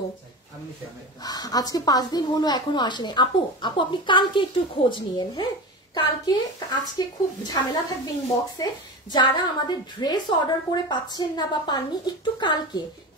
আজকে 5 দিন হলো এখনো আসেনি। আপু আপনি কালকে একটু খোঁজ নিয়েন। হ্যাঁ, কালকে, আজকে খুব ঝামেলা থাকবে ইনবক্সে। যারা আমাদের ড্রেস অর্ডার করে পাচ্ছেন না বা পাননি, একটু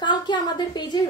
কালকে আমাদের পেজে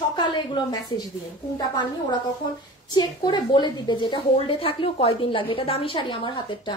সকালে এগুলো মেসেজ দিয়ে কোনটা পাননি, ওরা তখন চেক করে বলে দিবে যেটা হোল্ডে থাকলেও কয়দিন লাগে। এটা দামি শাড়ি আমার হাতেরটা,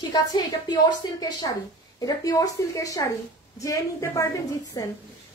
ঠিক আছে? এটা পিওর সিল্কের শাড়ি, এটা পিওর সিল্কের শাড়ি, যে নিতে পারবেন জিতছেন।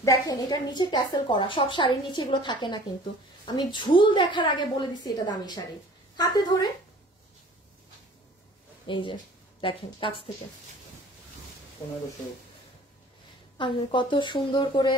দেখেন এটার নিচে ট্যাসেল করা, সব শাড়ির নিচে এগুলো থাকে না, কিন্তু আমি ঝুল দেখার আগে বলে দিচ্ছি এটা দামি শাড়ি। হাতে ধরে এই যে দেখেন কাছ থেকে কত সুন্দর করে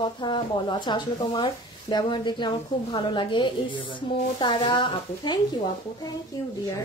কথা বলো। আচ্ছা আসলে তোমার ব্যবহার দেখলে আমার খুব ভালো লাগে। ইসমো তারা আপু, থ্যাংক ইউ আপু, থ্যাংক ইউ ডিয়ার।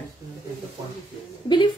বিলিভ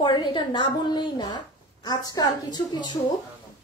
করেন এটা না বললেই না, আজকাল কিছু কিছু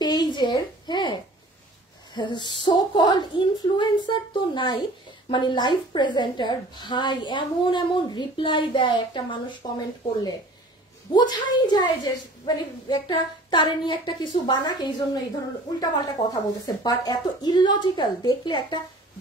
পেজের, হ্যাঁ, সো কল্ড ইনফ্লুয়েন্সার তো নাই, মানে লাইভ প্রেজেন্টার, ভাই এমন এমন রিপ্লাই দেয় একটা মানুষ কমেন্ট করলে, বোঝাই যায় যে মানে একটা তারে নিয়ে একটা কিছু বানাক, এই জন্য এই ধরনের উল্টাপাল্টা কথা বলতেছে। বাট এত ইললজিক্যাল, দেখলে একটা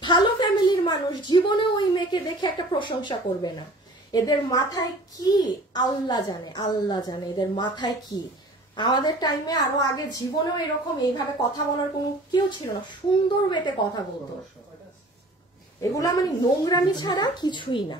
ভালো ফ্যামিলির মানুষ জীবনে ওই মেয়েকে দেখে একটা প্রশংসা করবে না। এদের মাথায় কি আল্লাহ জানে, আল্লাহ জানে এদের মাথায় কি। আমাদের টাইমে আরো আগে জীবনেও এরকম এইভাবে কথা বলার কোনো কেউ ছিল না, সুন্দর ওয়েতে কথা বলতো। এগুলা মানে নোংরামি ছাড়া কিছুই না।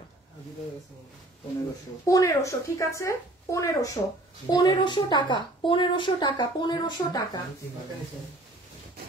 1500, ঠিক আছে? 1500 টাকা, 1500 টাকা, 1500 টাকা।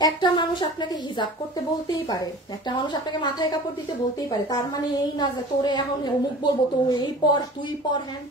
একটা মানুষ আপনাকে হিজাব করতে বলতেই পারে, একটা মানুষ আপনাকে মাথায় কাপড় দিতে বলতেই পারে, তার মানে এই না যে তোরে এখন অমুক বলবো, তো এই পর তুই পর, হ্যাঁ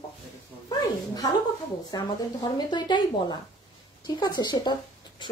ভালো কথা বলছে, আমাদের ধর্মে তো এটাই বলা, ঠিক আছে? সেটা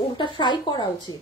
ওটা ট্রাই করা উচিত।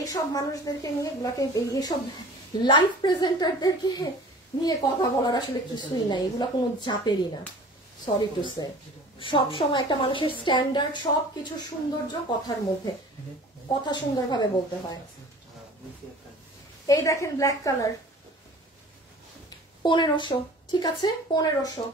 এইসব মানুষদেরকে নিয়ে, এইসব লাইভ প্রেজেন্টারদেরকে নিয়ে কথা বলার আসলে কিছুই নাই, এগুলা কোনো জাতেরই না, সরি টু সে। সব সময় একটা মানুষের স্ট্যান্ডার্ড, সবকিছু সৌন্দর্য কথার মধ্যে, কথা সুন্দরভাবে বলতে হয়। এই দেখেন ব্ল্যাক কালার, 1500, ঠিক আছে? 1500,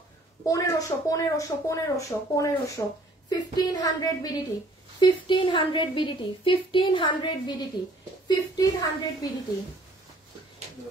1500, 1500, 1500, 1500, 1500 বিডিটি, 1500 বিডিটি, 1500 বিডিটি, 1500 বিডিটি,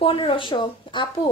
1500। আপু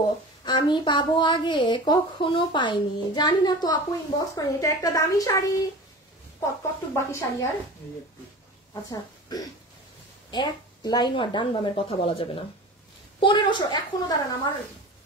আমি পাবো আগে, কখনো পাইনি, জানি না তো আপু, ইনবক্স করেন। এটা একটা দামি শাড়ি, কতটুক বাকি শাড়ি আর? আচ্ছা এক লাইন আর ডান বামের কথা বলা যাবে না। 1500, এখনো দাঁড়ান, আমার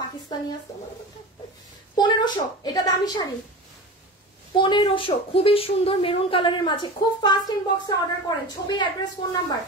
পাকিস্তানি আছে। 1500, এটা দামি শাড়ি, 1500, খুবই সুন্দর মেরুন কালারের মাঝে। খুব ফাস্ট ইনবক্সে অর্ডার করেন, ছবি অ্যাড্রেস ফোন নাম্বার,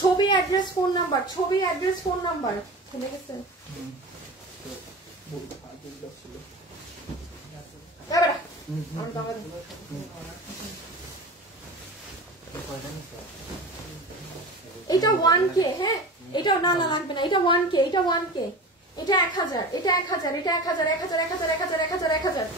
ছবি অ্যাড্রেস ফোন নাম্বার, ছবি অ্যাড্রেস ফোন নাম্বার। ভুলে গেছেন? এটা 1K, হ্যাঁ এটা না না লাগবে না, এটা 1K, এটা 1K, এটা 1000, এটা 1000, এটা 1000, 1000, 1000, 1000, 1000, 1000।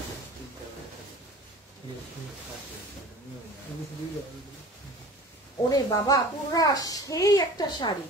ওরে বাবা, পুরা সেই একটা শাড়ি,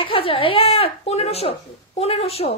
1000, 1500, 1500,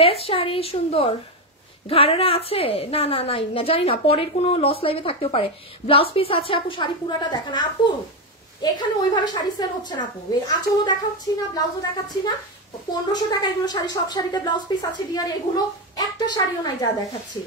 বেস্ট শাড়ি, সুন্দর। ঘাড়েরা আছে? না না নাই না, জানি না, পরের কোনো লস লাইভে থাকতেও পারে। ব্লাউজ পিস আছে আপু, শাড়ি পুরাটা দেখান আপু। এখানে ওইভাবে শাড়ি সেল হচ্ছে না আপু, আঁচলও দেখাচ্ছি না, ব্লাউজও দেখাচ্ছি না। 1500 টাকা এগুলো শাড়ি, সব শাড়িতে ব্লাউজ পিস আছে ডিয়ার, এগুলো একটা শাড়িও নাই যা দেখাচ্ছি।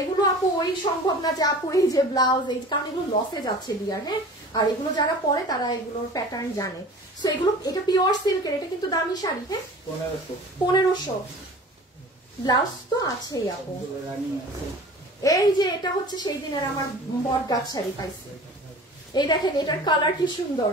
এগুলো আপু ওই সম্ভব না যে আপু এই যে ব্লাউজ, এই কারণ এগুলো লসে যাচ্ছে ডিয়ার, হ্যাঁ। আর এগুলো যারা পরে তারা এগুলোর প্যাটার্ন জানে। সো এগুলো, এটা পিওর সিল্কের, এটা কিন্তু দামি শাড়ি, হ্যাঁ। 1500, ব্লাউজ তো আছেই আপু। এই যে এটা হচ্ছে সেই দিনের আমার বট গাছ শাড়ি পাইছে, এই দেখেন এটার কালার কি সুন্দর,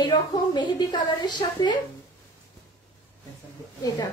এইরকম মেহেদি কালারের সাথে। এটা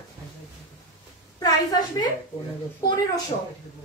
প্রাইস আসবে 1500,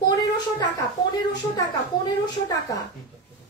1500 টাকা, 1500 টাকা, 1500 টাকা।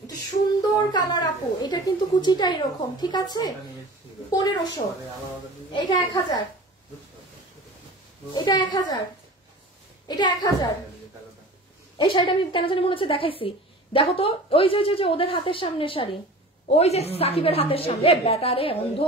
এটা সুন্দর কালার আপু, এটা কিন্তু কুচিটা এরকম, ঠিক আছে? 1500, এটা 1000, এটা 1000, এটা 1000। এই শাড়িটা আমি কেন জানি মনে হচ্ছে দেখাইছি, দেখো তো, ওই যে ওদের হাতের সামনে শাড়ি, ওই যে সাকিবের হাতের সামনে, বেটারে অন্ধ,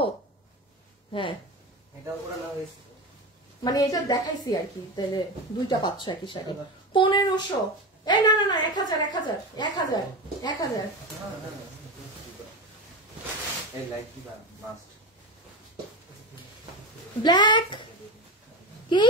হ্যাঁ মানে এটা দেখাইছি আর কি, তাহলে দুইটা পাচ্ছ একই শাড়ি। 1500, এই না না না, 1000, 1000, 1000, 1000। ব্ল্যাক কি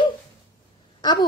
আপু,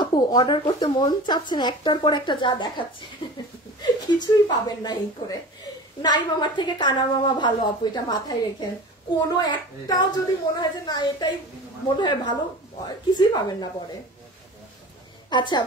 আপু অর্ডার করতে মন চাচ্ছে না, একটার পর একটা যা দেখাচ্ছে। কিছুই পাবেন না এই করে। নাই মামার থেকে কানা মামা ভালো আপু, এটা মাথায় রেখেন। কোনো একটাও যদি মনে হয় যে না এটাই মনে হয় ভালো, কিছুই পাবেন না পরে। আচ্ছা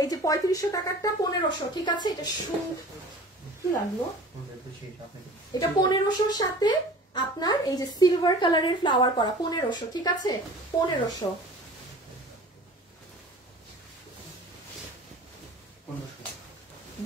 এই যে 3500 টাকারটা 1500, ঠিক আছে? এটা কি লাগলো, এটা 1500 সাথে আপনার এই যে সিলভার কালারের ফ্লাওয়ার করা 1500, ঠিক আছে? 1500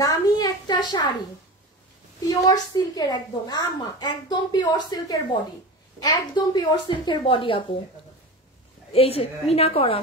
দামি একটা শাড়ি, পিওর সিল্কের, একদম আমা একদম পিওর সিল্কের বডি, একদম পিওর সিল্কের বডি আপু। এই যে মিনা করা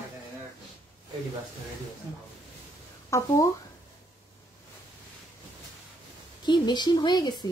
আপু, কি মেশিন হয়ে গেছি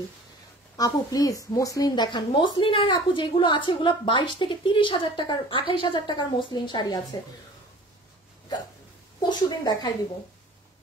আপু। প্লিজ মসলিন দেখান, মসলিন। আর আপু যেগুলো আছে ওগুলো 22 থেকে 30,000 টাকার, 28,000 টাকার মসলিন শাড়ি আছে, পরশুদিন দেখাই দিব।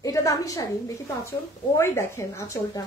এটা দামি শাড়ি, দেখি তো আঁচল, ওই দেখেন আঁচলটা,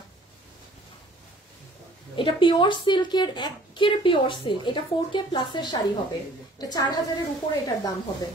এটা পিওর সিল্কের, একের পিওর সিল্ক। এটা 4K প্লাসের শাড়ি হবে, এটা 4000-এর উপরে এটার দাম হবে।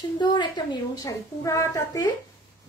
সুন্দর একটা মেরুন শাড়ি, পুরাটাতে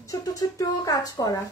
ছোট্ট ছোট্ট কাজ করা।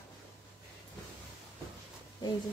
এই যে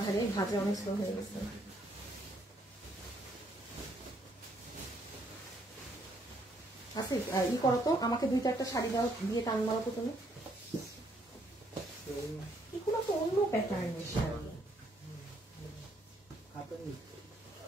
আরে ভাজা অনেক স্লো হয়ে গেছে। আচ্ছা ই করো তো, আমাকে 2-4টা শাড়ি দাও, দিয়ে টান মারো তো তুমি। এগুলো তো অন্য প্যাটার্নের শাড়ি,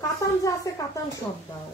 কাতান যা আছে কাতান সব দাও।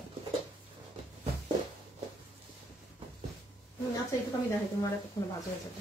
আচ্ছা এইটুকু আমি দেখাই, তোমার এতক্ষণে বাজে হয়ে যাবে।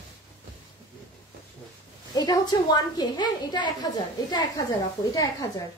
এটা হচ্ছে 1K, হ্যাঁ এটা 1000, এটা 1000 আপু, এটা 1000,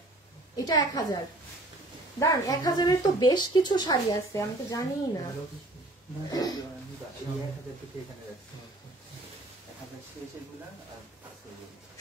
এটা 1000। দাঁড়ান, 1000-এর তো বেশ কিছু শাড়ি আছে, আমি তো জানি না।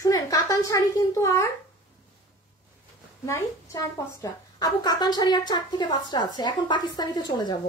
শুনেন, কাতান শাড়ি কিন্তু আর নাই 4-5টা আপু, কাতান শাড়ি আর 4 থেকে 5টা আছে। এখন পাকিস্তানিতে চলে যাব,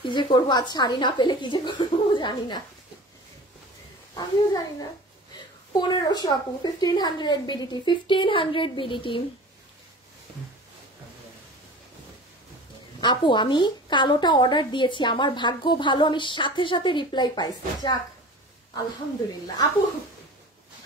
কি যে করবো আজ, শাড়ি না পেলে কি যে করবো জানি না, আমিও জানি না। 1500 আপু, 1500 BDT, 1500 BDT। আপু আমি কালোটা অর্ডার দিয়েছি, আমার ভাগ্য ভালো, আমি সাথে সাথে রিপ্লাই পাইছি, যাক আলহামদুলিল্লাহ। আপু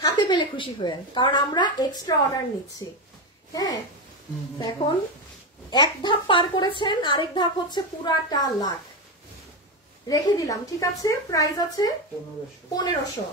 হাতে পেলে খুশি হয়ে, কারণ আমরা এক্সট্রা অর্ডার নিচ্ছি। হ্যাঁ এখন এক ধাপ পার করেছেন, আরেক ধাপ হচ্ছে পুরাটা লাখ রেখে দিলাম, ঠিক আছে? প্রাইস আছে 1500।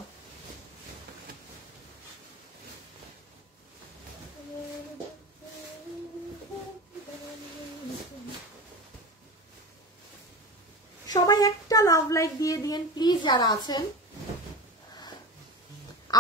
সবাই একটা লাভ লাইক দিয়ে দিন প্লিজ যারা আছেন।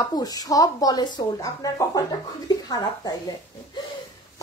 আপু সব বলে সোল্ড, আপনার কপালটা খুবই খারাপ, তাইলে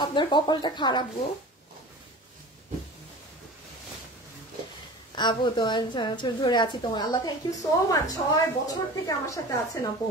আপনার কপালটা খারাপ গো আপু। তোমার ধরে আছি তোমার, আল্লাহ থ্যাংক ইউ সো মাচ, 6 বছর থেকে আমার সাথে আছেন আপু।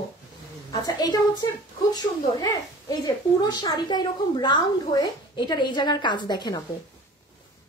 আচ্ছা এইটা হচ্ছে খুব সুন্দর, হ্যাঁ এই যে পুরো শাড়িটা এরকম রাউন্ড হয়ে, এটার এই জায়গার কাজ দেখেন আপু।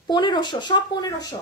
1500, সব 1500।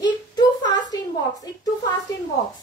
একটু ফাস্ট ইনবক্স, একটু ফাস্ট ইনবক্স।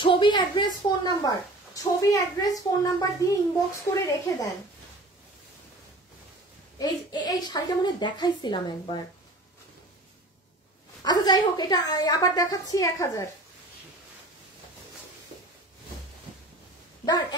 ছবি অ্যাড্রেস ফোন নাম্বার, ছবি অ্যাড্রেস ফোন নাম্বার দিয়ে ইনবক্স করে রেখে দেন। এই শাড়িটা মনে দেখাইছিলাম একবার। আচ্ছা যাই হোক, এটা আবার দেখাচ্ছি 1000।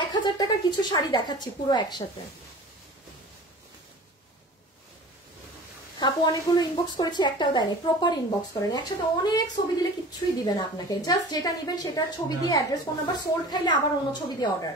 1000 টাকার কিছু শাড়ি দেখাচ্ছি পুরো একসাথে। আপু অনেকগুলো ইনবক্স করেছি, একটাও দেয়নি, প্রপার ইনবক্স করেন। একসাথে অনেক ছবি দিলে কিচ্ছুই দিবে না আপনাকে, জাস্ট যেটা নিবেন সেটার ছবি দিয়ে অ্যাড্রেস ফোন নাম্বার, সোল্ড খাইলে আবার অন্য ছবি দিয়ে অর্ডার।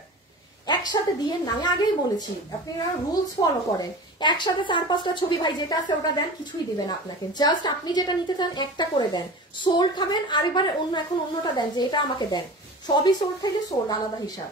একসাথে দিয়ে না, আমি আগেই বলেছি আপনারা রুলস ফলো করেন। একসাথে 4-5টা ছবি ভাই যেটা আছে ওটা দেন, কিছুই দিবেন আপনাকে, জাস্ট আপনি যেটা নিতে চান একটা করে দেন। সোল্ড খাবেন আর এবার অন্য, এখন অন্যটা দেন যে এটা আমাকে দেন, সবই সোল্ড খাইলে সোল্ড আলাদা হিসাব।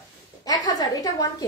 1000, এটা 1K।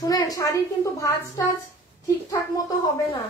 শুনেন শাড়ির কিন্তু ভাঁজ টাজ ঠিকঠাক মতো হবে না,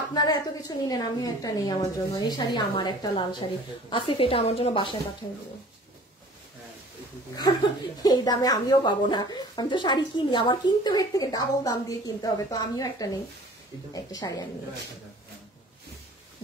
আপনারা এত কিছু নিলেন, আমিও একটা নেই আমার জন্য। এই শাড়ি আমার, একটা লাল শাড়ি। আসিফ এটা আমার জন্য বাসায় পাঠিয়ে দেবো, এই দামে আমিও পাবো না। আমি তো শাড়ি কিনি, আমার কিনতেও এর থেকে ডাবল দাম দিয়ে কিনতে হবে, তো আমিও একটা নেই, একটা শাড়ি আনি।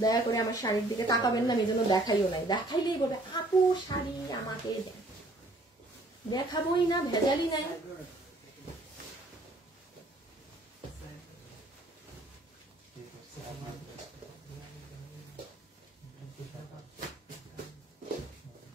দয়া করে আমার শাড়ির দিকে তাকাবেন না, আমি জন্য দেখাইও নাই, দেখাইলেই বলবে আপু শাড়ি আমাকে দেন, দেখাবোই না, ভেজালি নাই।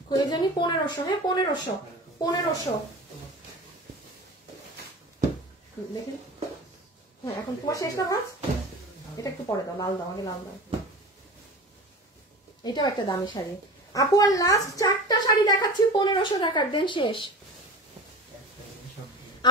কই জানি 1500, হ্যাঁ 1500 দেখি। হ্যাঁ এখন তোমার শেষ না ভাজ, এটা একটু পরে দাও, লাল দাও, আগে লাল দাও। এটাও একটা দামি শাড়ি আপু, আর লাস্ট 4টা শাড়ি দেখাচ্ছি 1500 টাকার, দেন শেষ।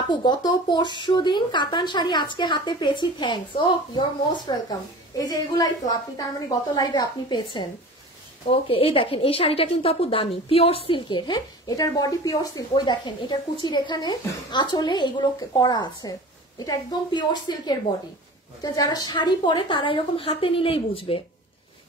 আপু গত পরশু দিন কাতান শাড়ি আজকে হাতে পেয়েছি, থ্যাঙ্কস। ও ইউর মোস্ট ওয়েলকাম। এই যে এগুলাই তো আপনি, তার মানে গত লাইভে আপনি পেয়েছেন। ওকে, এই দেখেন এই শাড়িটা কিন্তু আপু দামি, পিওর সিল্কের। হ্যাঁ এটার বডি পিওর সিল্ক, ওই দেখেন এটার কুচির এখানে আঁচলে এগুলো করা আছে, এটা একদম পিওর সিল্কের বডি। তো যারা শাড়ি পরে তারা এরকম হাতে নিলেই বুঝবে।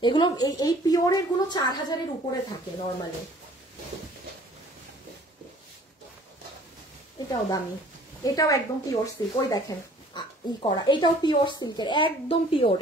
এগুলো এই পিওরের গুলো 4000-এর উপরে থাকে নরমালি। এটাও দামি, এটাও একদম পিওর সিল্ক, ওই দেখেন ই করা, এটাও পিওর সিল্কের, একদম পিওর।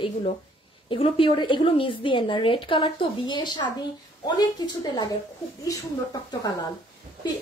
এগুলো পিওর, এগুলো মিস দিয়েন না। রেড কালার তো বিয়ে শাদী অনেক কিছুতে লাগে, খুবই সুন্দর টকটকা লাল।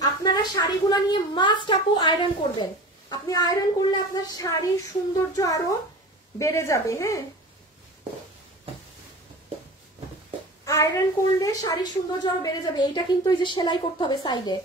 আপনারা শাড়িগুলো নিয়ে মাস্ট আপু আয়রন করবেন, আপনি আয়রন করলে আপনার শাড়ির সৌন্দর্য আরো বেড়ে যাবে। হ্যাঁ আয়রন করলে শাড়ির সৌন্দর্য আরো বেড়ে যাবে। এইটা কিন্তু এই যে সেলাই করতে হবে সাইডে,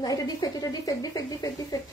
না এটা ডিফেক্ট, এটা ডিফেক্ট ডিফেক্ট ডিফেক্ট ডিফেক্ট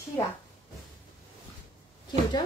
ছিড়া। কি ওটা?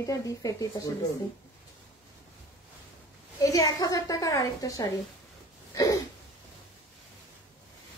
এটা ডিফেক্ট, এটা দিচ্ছি। এই যে 1000 টাকার আরেকটা শাড়ি।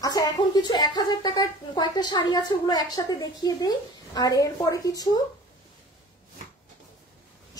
আচ্ছা এখন কিছু 1000 টাকার কয়েকটা শাড়ি আছে, ওগুলো একসাথে দেখিয়ে দেই। আর এরপরে কিছু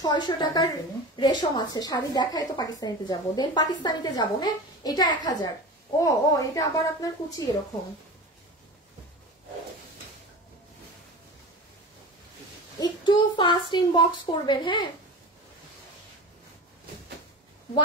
600 টাকার রেশম আছে শাড়ি দেখায়, তো পাকিস্তানিতে যাবো, দেন পাকিস্তানিতে যাবো। হ্যাঁ এটা 1000। ও এটা আবার আপনার কুচি এরকম। একটু ফাস্ট ইনবক্স করবেন। হ্যাঁ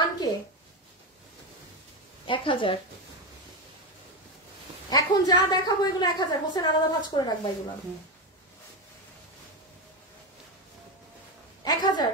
1K 1000। এখন যা দেখাবো এগুলো 1000। হোসেন আলাদা ভাঁজ করে রাখবা এগুলো। 1000।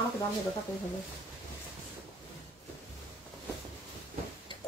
আমাকে দাম দেবো তাকে ভালো।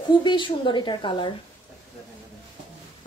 খুবই সুন্দর এটার কালার।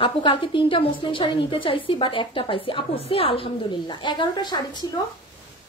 আপু কালকে 3টা মসলিন শাড়ি নিতে চাইছি, বাট একটা পাইছি। আপু সে আলহামদুলিল্লাহ 11টা শাড়ি ছিল,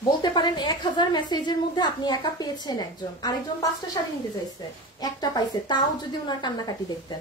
বলতে পারেন 1000 মেসেজের মধ্যে আপনি একা পেয়েছেন একজন, আরেকজন 5টা শাড়ি নিতে চাইছে, একটা পাইছে, তাও যদি ওনার কান্নাকাটি দেখতেন।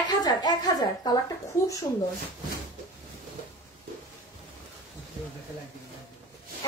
1000 কালারটা খুব সুন্দর।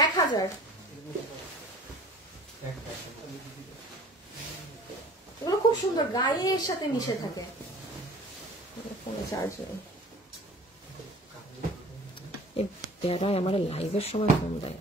1000 এগুলো খুব সুন্দর, গায়ের সাথে মিশে থাকে। ফোনে চার্জ নেই, আমার লাইভের সময় ফোন দেয়।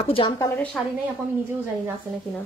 আপু জাম কালারের শাড়ি নেই আপু, আমি নিজেও জানি না আছে নাকি না।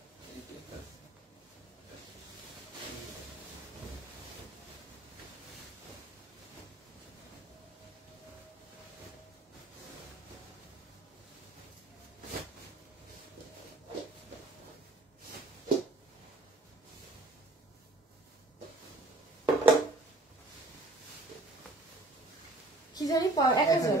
কি জানি 1000।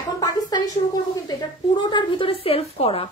এখন পাকিস্তানি শুরু করবো, কিন্তু এটা পুরোটার ভিতরে সেলফ করা।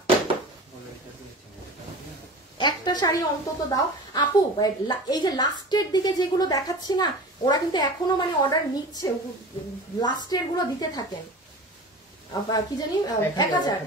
একটা শাড়ি অন্তত দাও আপু। এই যে লাস্টের দিকে যেগুলো দেখাচ্ছি না, ওরা কিন্তু এখনো মানে অর্ডার নিচ্ছে, লাস্টের গুলো দিতে থাকেন। কি জানি 1000।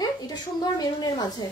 হ্যাঁ এটা সুন্দর মেরুনের মাঝে,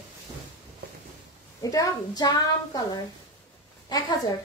এটা জাম কালার। 1000।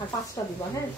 আর 5টা দিব। হ্যাঁ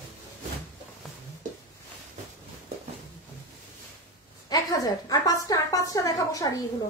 1000। আর 5টা দেখাবো শাড়ি, এগুলো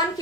1K।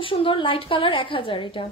খুব সুন্দর লাইট কালার 1000 এটা।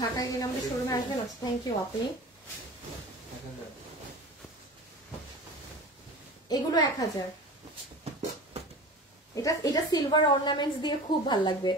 ঢাকায় গেলে আমাদের শোরুমে আসবেন। আচ্ছা থ্যাংক ইউ আপনি। এগুলো 1000। এটা সিলভার অর্নামেন্টস দিয়ে খুব ভালো লাগবে।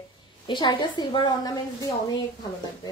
এই শাড়িটা সিলভার অর্নামেন্টস দিয়ে অনেক ভালো লাগবে।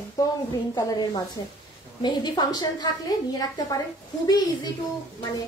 একদম গ্রিন কালারের মাঝে মেহেদি ফাংশন থাকলে নিয়ে রাখতে পারেন, খুবই ইজি টু মানে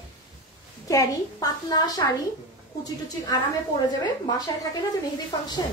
ক্যারি, পাতলা শাড়ি, কুচি টুচি আরামে পরে যাবে। বাসায় থাকে না যে মেহেদি ফাংশন,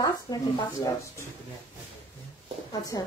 লাস্ট নাকি পাঁচটা? আচ্ছা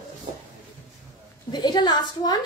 এটা লাস্ট ওয়ান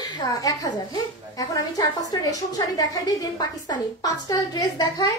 1000। হ্যাঁ এখন আমি 4-5টা রেশম শাড়ি দেখাই দিই, দেন পাকিস্তানি 5টা ড্রেস দেখায়,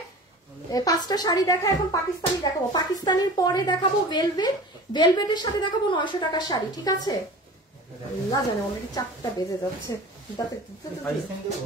5টা শাড়ি দেখায়। এখন পাকিস্তানি দেখাবো, পাকিস্তানির পরে দেখাবো ভেলভেট, ভেলভেটের সাথে দেখাবো 900 টাকার শাড়ি। ঠিক আছে না জানে অলরেডি 4টা বেজে যাচ্ছে।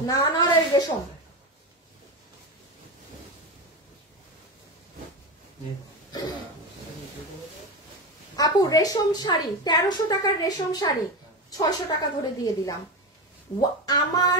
না না রেশম আপু রেশম শাড়ি 1300 টাকার রেশম শাড়ি 600 টাকা ধরে দিয়ে দিলাম। আমার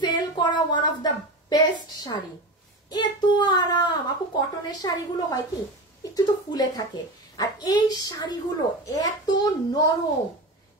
সেল করা one of the best sari, এত আরাম। আপু কটনের শাড়িগুলো হয় কি একটু তো ফুলে থাকে, আর এই শাড়িগুলো এত নরম,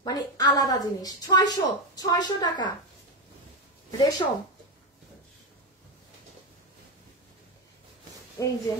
মানে আলাদা জিনিস। 600 টাকা রেশম। এই যে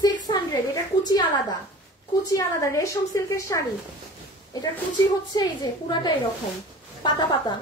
600, এটা কুচি আলাদা, কুচি আলাদা রেশম সিল্কের শাড়ি। এটার কুচি হচ্ছে এই যে পুরাটা এরকম পাতা পাতা।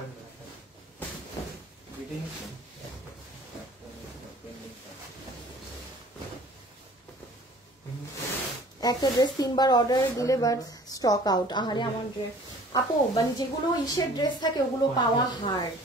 একটা ড্রেস 3বার অর্ডার দিলে বাট স্টক আউট। আহারে আমার ড্রেস আপু, মানে যেগুলো ইসের ড্রেস থাকে ওগুলো পাওয়া হার্ড।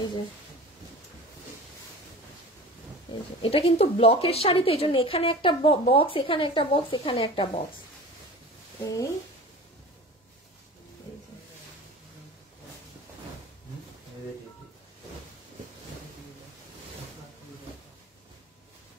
এই যে এটা কিন্তু ব্লকের শাড়িতে, এই জন্য এখানে একটা বক্স, এখানে একটা বক্স, এখানে একটা বক্স।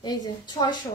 এই যে 600।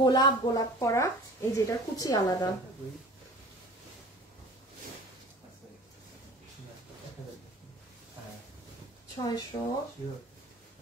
গোলাপ গোলাপ করা, এই যে এটা কুচি আলাদা।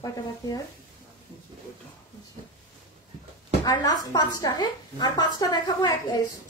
কয়টা বাকি আর লাস্ট 5টা। হ্যাঁ আর 5টা দেখাবো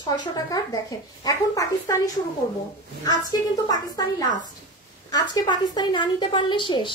600 টাকার। দেখেন এখন পাকিস্তানি শুরু করব। আজকে কিন্তু পাকিস্তানি লাস্ট, আজকে পাকিস্তানি না নিতে পারলে শেষ।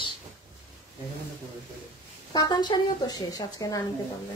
কাতান শাড়িও তো শেষ আজকে না নিতে পারলে।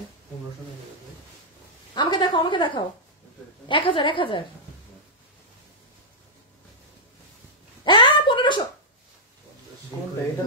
আমাকে দেখাও, আমাকে দেখাও। 1000 1500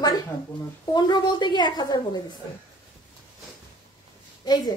মানে 15 বলতে গিয়ে 1000 বলে দিচ্ছে। এই যে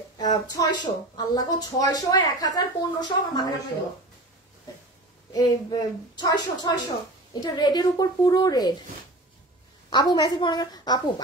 600, আল্লাহ গো 600 1000 1500 আমার মাথা খারাপ হয়ে গেল। এই 600 এটা রেডের উপর পুরো রেড। আপু মেসেজ পড়া,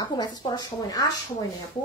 আপু মেসেজ পড়ার সময় নেই, আর সময় নেই আপু।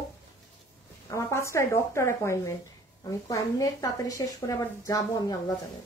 আমার 5টায় ডক্টর অ্যাপয়েন্টমেন্ট, আমি কেমনে তাড়াতাড়ি শেষ করে আবার যাবো আমি আল্লাহ জানে।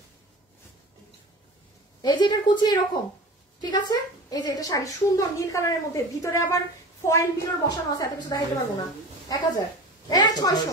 এই যে এটার কুচি এরকম, ঠিক আছে। এই যে এটা শাড়ি সুন্দর নীল কালারের মধ্যে, ভিতরে আবার ফয়েল মিরর বসানো আছে, এত কিছু দেখাতে পারবো না। 1000 600।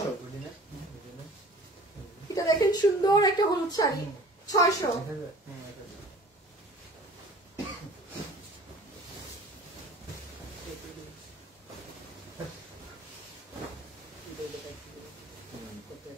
এটা দেখেন সুন্দর একটা হলুদ শাড়ি 600।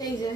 এই যে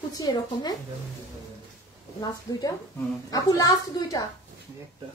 কুচি এরকম। হ্যাঁ লাস্ট 2টা আপু, লাস্ট 2টা।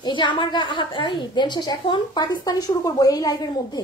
এই যে আমার হাত দেন শেষ। এখন পাকিস্তানি শুরু করবো এই লাইভের মধ্যে।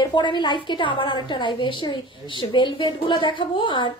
এরপর আমি লাইভ কেটে আবার আরেকটা লাইভে এসে ওই ভেলভেট গুলো দেখাবো আর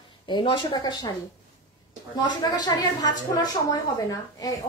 900 টাকার শাড়ি। 900 টাকার শাড়ি আর ভাঁজ খোলার সময় হবে না।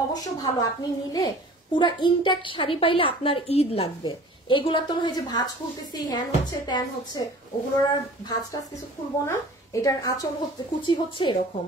অবশ্য ভালো, আপনি নিলে পুরা ইনট্যাক্ট শাড়ি পাইলে আপনার ঈদ লাগবে। এগুলোর তো হয় যে ভাঁজ খুলতেছি, হ্যান হচ্ছে ত্যান হচ্ছে, ওগুলোর আর ভাঁজ টাজ কিছু খুলবো না। এটার আঁচল হচ্ছে, কুচি হচ্ছে এরকম।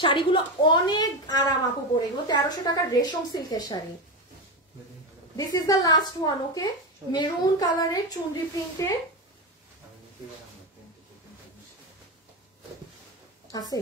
শাড়িগুলো অনেক আরাম আপু পরে, এগুলো 1300 টাকার রেশম সিল্কের sari. This is the last one. Okay maroon কালারের চুনরি প্রিন্টের আছে।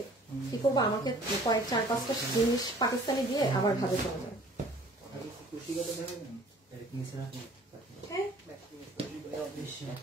কি করবো, আমাকে কয়েক 4-5টা জিনিস পাকিস্তানি দিয়ে আবার ভাবে চলে যায়।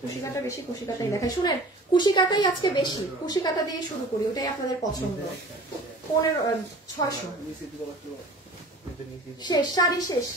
কুশিকাটা বেশি, কুশিকাটাই দেখায়। শুনেন, কুশিকাটাই আজকে বেশি, কুশিকাটা দিয়ে শুরু করি, ওটাই আপনাদের পছন্দ। 600 শেষ, শাড়ি শেষ।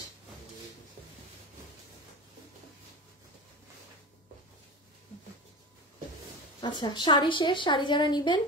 আচ্ছা, শাড়ি শেষ। শাড়ি যারা নিবেন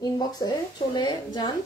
ইনবক্সে চলে যান,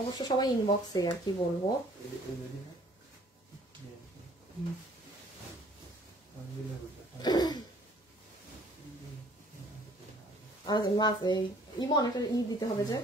অবশ্য সবাই ইনবক্সে, আর কি বলবো। ইমন একটা দিতে হবে যে,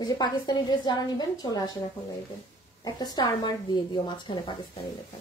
ওই যে পাকিস্তানি ড্রেস যারা নিবেন চলে আসেন এখন লাইভে। একটা স্টার মার্ক দিয়ে দিও মাঝখানে পাকিস্তানি লেখা।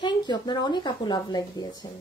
থ্যাংক ইউ, আপনারা অনেক আপু লাভ লাইক দিয়েছেন।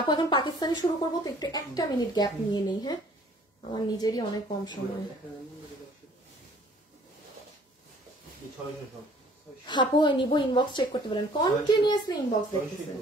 আপু এখন পাকিস্তানি শুরু করবো তো একটু 1 মিনিট গ্যাপ নিয়ে নেই। হ্যাঁ, আমার নিজেরই অনেক কম সময়। আপু নিব, ইনবক্স চেক করতে বলেন, কন্টিনিউয়াসলি ইনবক্স দেখতেছে।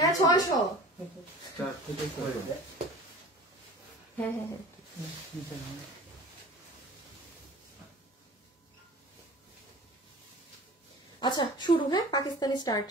হ্যাঁ 600। হ্যাঁ হ্যাঁ হ্যাঁ, আচ্ছা শুরু। হ্যাঁ, পাকিস্তানি স্টার্ট।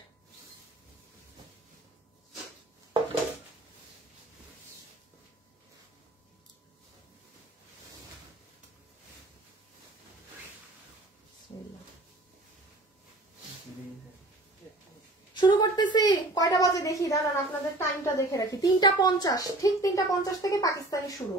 শুরু করতেছি। কয়টা বাজে দেখি, দাঁড়ান আপনাদের টাইমটা দেখে রাখি। 3:50, ঠিক 3:50 থেকে পাকিস্তানি শুরু।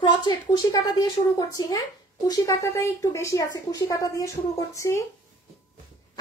ক্রচেট কুশি কাটা দিয়ে শুরু করছি। হ্যাঁ, কুশি কাটাটাই একটু বেশি আছে, কুশি কাটা দিয়ে শুরু করছি।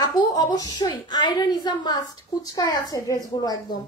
আপু অবশ্যই আয়রন ইজ আ মাস্ট, কুচকায় আছে ড্রেসগুলো একদম।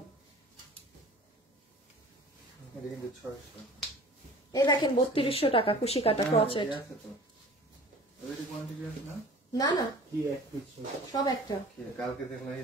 এই দেখেন 3200 টাকা কুশি কাটা ক্রচেট। না না, সব একটা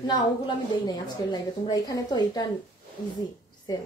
না, ওগুলো আমি দেই নাই আজকের লাইভে। তোমরা এখানে তো এটা ইজি সেল।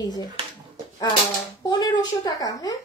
এই যে 1500 টাকা। হ্যাঁ,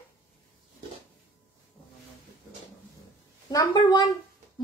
নাম্বার 1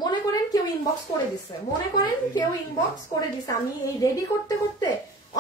মনে করেন কেউ ইনবক্স করে দিছে, মনে করেন কেউ ইনবক্স করে দিছে। আমি এই রেডি করতে করতে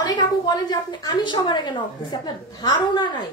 অনেক আপু বলেন যে আপনি, আমি সবার আগে নক দিছি, আপনার ধারণা নাই।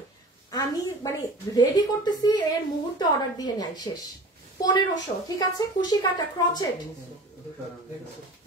আমি মানে রেডি করতেছি, এর মুহূর্তে অর্ডার দিয়ে নেয় শেষ। 1500, ঠিক আছে। কুশি কাটা ক্রচেট,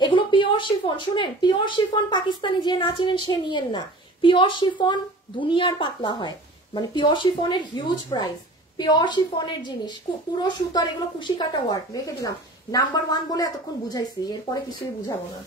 এগুলো পিওর শিফন। শুনেন, পিওর শিফন পাকিস্তানি যে না চিনেন সে নিয়েন না। পিওর শিফন দুনিয়ার পাতলা হয়, মানে পিওর শিফনের হিউজ প্রাইস। পিওর শিফনের জিনিস পুরো সুতার, এগুলো কুশি কাটা ওয়ার্ক। রেখে দিলাম নাম্বার 1 বলে এতক্ষণ বুঝাইছি, এরপরে কিছুই বুঝাবো না।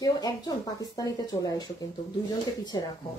কেউ একজন পাকিস্তানিতে চলে আসো, কিন্তু 2 জনকে পিছিয়ে রাখো।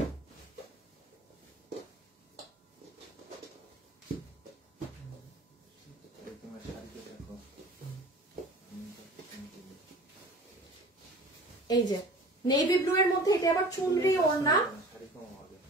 এই যে নেভি ব্লু এর মধ্যে, এটা আবার চুনরি ওড়না।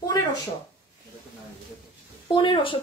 1500,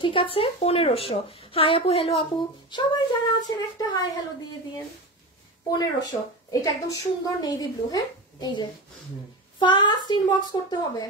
ঠিক আছে 1500। হাই আপু, হ্যালো আপু, সবাই যারা আছেন একটা হাই হ্যালো দিয়ে দিয়েন। 1500, এটা একদম সুন্দর নেভি ব্লু। হ্যাঁ, এই যে ফার্স্ট ইনবক্স করতে হবে।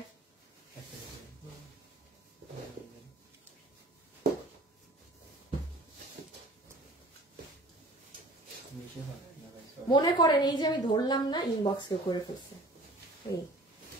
মনে করেন এই যে আমি ধরলাম না, ইনবক্স কেউ করে ফেলছে।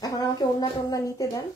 এখন আমাকে ওড়না টোড়না নিতে দেন।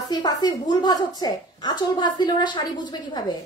আসিফ আসিফ ভুল ভাজ হচ্ছে, আঁচল ভাজ দিলে ওরা শাড়ি বুঝবে কিভাবে?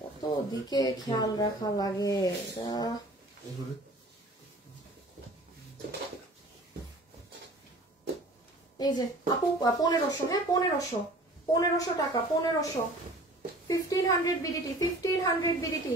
কত দিকে খেয়াল রাখা লাগে। এই যে আপু 1500, হ্যাঁ 1500 টাকা, 1500 1500 বিডিটি, 1500 বিডিটি।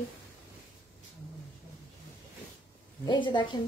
এই যে দেখেন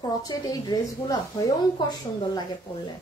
ক্রচেট এই ড্রেসগুলো ভয়ঙ্কর সুন্দর লাগে পরলে।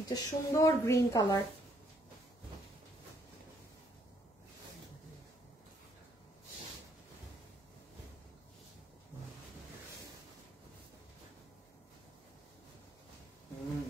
এটা সুন্দর গ্রিন কালার।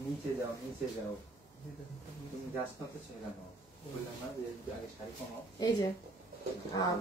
নিচে যাও, নিচে যাও, তুমি যাচ্ছ তো ছেড়ে নাও, বললাম না যে আগে শাড়ি কমাও। এই যে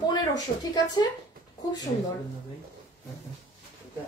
1500, ঠিক আছে, খুব সুন্দর। এটা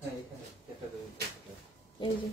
হ্যাঁ এখানে এটা এই যে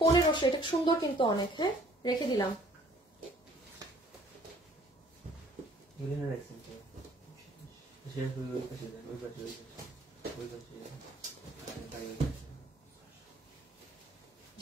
1500, এটা সুন্দর কিন্তু অনেক। হ্যাঁ, রেখে দিলাম।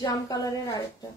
জাম কালারের আরেকটা।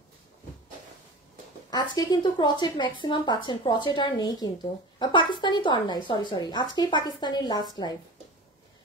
আজকে কিন্তু ক্রচেট ম্যাক্সিমাম পাচ্ছেন, ক্রচেট আর নেই কিন্তু। পাকিস্তানি তো আর নাই, সরি সরি, আজকেই পাকিস্তানির লাস্ট লাইভ।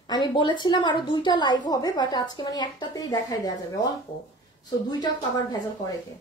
আমি বলেছিলাম আরো 2টা লাইভ হবে, বাট আজকে মানে একটাতেই দেখাই দেওয়া যাবে অল্প, সো 2টা আবার ভেজাল করে কে।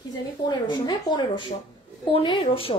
কি জানি 1500, হ্যাঁ 1500।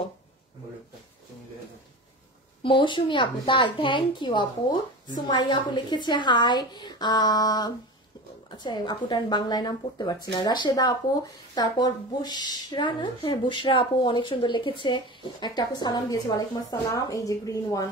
মৌসুমি আপু, তাই, থ্যাংক ইউ আপু। সুমাইয়া আপু লিখেছে হাই। আচ্ছা আপুটার বাংলায় নাম পড়তে পারছি না। রাশেদা আপু, তারপর বুশরা, না হ্যাঁ বুশরা আপু অনেক সুন্দর লিখেছে। একটা আপু সালাম দিয়েছে, ওয়ালাইকুম আসসালাম। এই যে গ্রিন ওয়ান,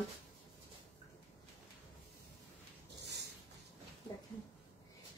দেখেন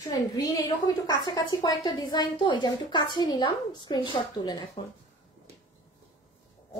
শুনেন গ্রিন এইরকম একটু কাছাকাছি কয়েকটা ডিজাইন, তো এই যে আমি একটু কাছে নিলাম, স্ক্রিনশট তুলেন এখন।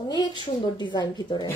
অনেক সুন্দর ডিজাইন ভিতরে।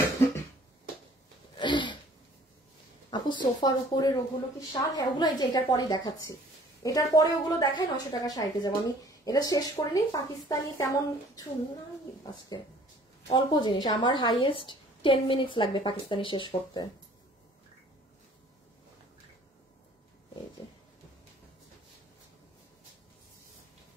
আপু সোফার উপরের ওগুলো কি শাল? হ্যাঁ ওগুলো এই যে এটার পরেই দেখাচ্ছি, এটার পরে ওগুলো দেখাই। 900 টাকা শাড়িতে যাবো আমি। এটা শেষ করে নিই। পাকিস্তানি তেমন কিছু না আজকে, অল্প জিনিস। আমার হাইয়েস্ট 10 মিনিটস লাগবে পাকিস্তানি শেষ করতে। এই যে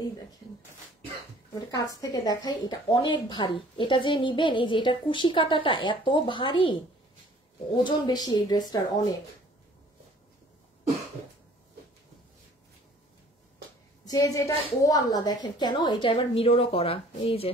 এই দেখেন, কাছ থেকে দেখাই। এটা অনেক ভারী, এটা যে নিবেন, এই যে এটার কুশি কাটাটা এত ভারী, ওজন বেশি এই ড্রেসটার অনেক। যে যেটা ও আল্লাহ দেখেন কেন এটা এবার মিররও করা। এই যে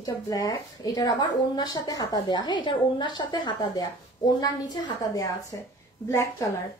এটা ব্ল্যাক, এটার আবার ওড়নার সাথে হাতা দেয়া। হ্যাঁ এটার ওড়নার সাথে হাতা দেয়া, ওড়নার নিচে হাতা দেয়া আছে, ব্ল্যাক কালার।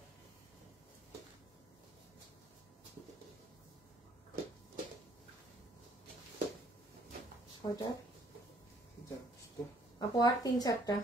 আপু আর 3-4টা,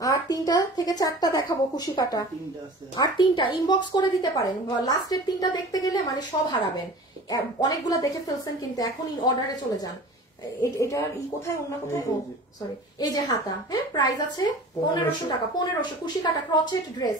আর 3টা থেকে 4টা দেখাবো কুশি কাটা। আর 3টা ইনবক্স করে দিতে পারেন। লাস্টের 3টা দেখতে গেলে মানে সব হারাবেন। অনেকগুলা দেখে ফেলছেন কিন্তু এখন অর্ডারে চলে যান। এটার কোথায়, অন্য কোথায়, ও সরি, এই যে হাতা। হ্যাঁ প্রাইস আছে 1500 টাকা। 1500 কুশি কাটা crochet dress,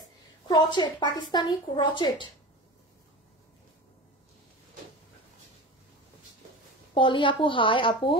crochet Pakistani crochet. Poli আপু হাই আপু।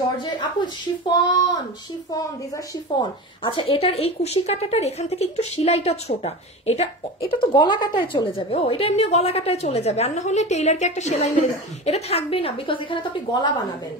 জর্জের আপু chiffon, chiffon, this are chiffon. আচ্ছা এটার এই কুশি কাটাটার এখান থেকে একটু সেলাইটা ছোটা। এটা এটা তো গলা কাটায় চলে যাবে। ও এটা এমনি গলা কাটায় চলে যাবে, আর না হলে টেইলারকে একটা সেলাই মেরে এটা থাকবে না, বিকজ এখানে তো আপনি গলা বানাবেন।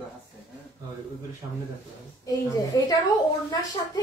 এই যে এটারও ওড়নার সাথে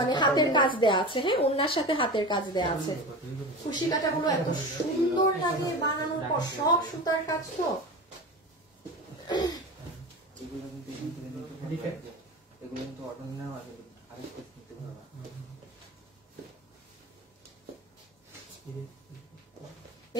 মানে হাতের কাজ দেয়া আছে। হ্যাঁ ওড়নার সাথে হাতের কাজ দেয়া আছে। কুশি কাটাগুলো এত সুন্দর লাগে বানানোর পর, সব সুতার কাজ তো।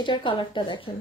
এটার কালারটা দেখেন,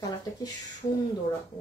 কালারটা কি সুন্দর আপু।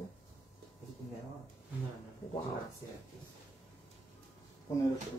1500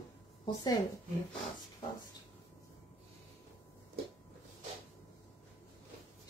হোসেন ফার্স্ট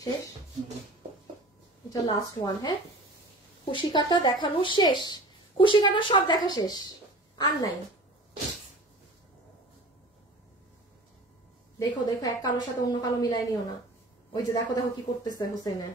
শেষ, এটা লাস্ট ওয়ান। হ্যাঁ কুশি কাটা দেখানো শেষ, কুশি কাটা সব দেখা শেষ, আর নাই। দেখো দেখো, এক কালোর সাথে অন্য কালো মিলাই নিও না। ওই যে দেখো দেখো কি করতেছে হোসেনে।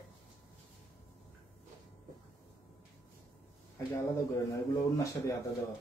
আগে আলাদা করে না, এগুলো ওনার সাথে আদা দেওয়া।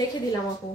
রেখে দিলাম আপু।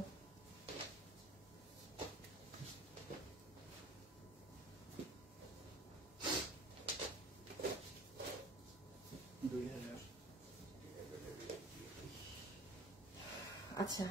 আচ্ছা,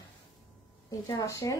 এটা আসেন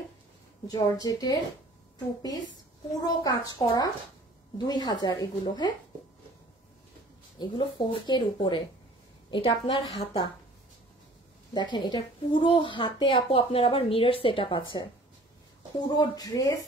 জর্জেটের 2 পিস, পুরো কাজ করা, 2000 এগুলো। হ্যাঁ, এগুলো 4K এর উপরে। এটা আপনার হাতা দেখেন, এটা পুরো হাতে আপু আপনার আবার মিরর সেটআপ আছে। পুরো ড্রেস,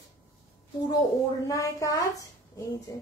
পুরো ওড়নায় কাজ। এই যে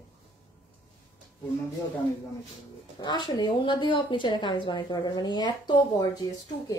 ওড়না দিয়েও কামিজ বানাইতে পারবে। আসলে ওড়না দিয়েও আপনি চাইলে কামিজ বানাইতে পারবেন, মানে এত গর্জিয়াস। 2K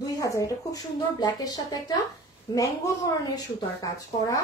2000। এটা খুব সুন্দর, ব্ল্যাকের সাথে একটা ম্যাঙ্গো ধরনের সুতার কাজ করা।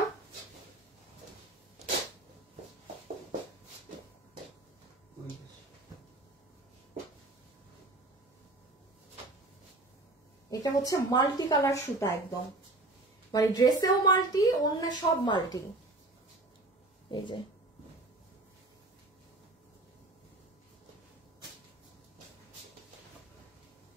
এটা হচ্ছে মাল্টি কালার সুতা একদম, মানে ড্রেসেও মাল্টি, অন্য সব মাল্টি। এই যে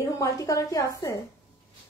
এরকম মাল্টি কালার কি আছে?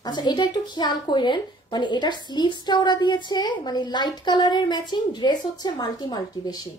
আচ্ছা, এটা একটু খেয়াল করেন, মানে এটার স্লিভসটা ওরা দিয়েছে মানে লাইট কালারের ম্যাচিং, ড্রেস হচ্ছে মাল্টি মাল্টি বেশি।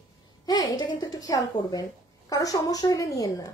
হ্যাঁ, এটা কিন্তু একটু খেয়াল করবেন, কারো সমস্যা হলে নিয়েন না।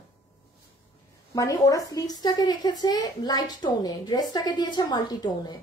মানে ওরা স্লিভসটাকে রেখেছে লাইট টোনে, ড্রেসটাকে দিয়েছে মাল্টি টোনে।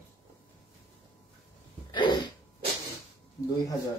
2000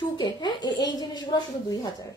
2K। হ্যাঁ, এই জিনিসগুলো শুধু 2000।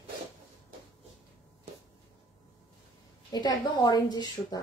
এটা একদম অরেঞ্জের সুতা,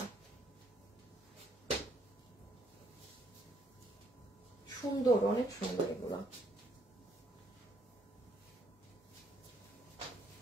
সুন্দর, অনেক সুন্দর এগুলো।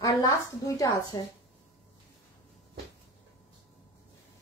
আর লাস্ট 2টা আছে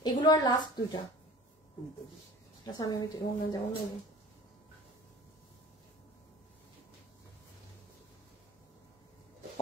এগুলো, আর লাস্ট 2টা। আচ্ছা, আমি অন্য যেমন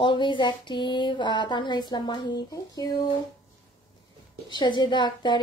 always active, Tanha Islam Mahi, thank you. Sajeda Akter,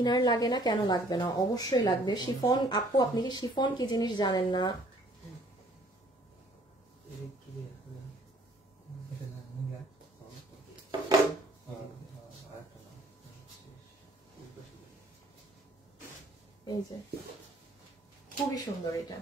ইনার লাগে না, কেন লাগবে না? অবশ্যই লাগবে। শিফন আপু, আপনি কি শিফন কি জিনিস জানেন না? এই যে খুবই সুন্দর এটা,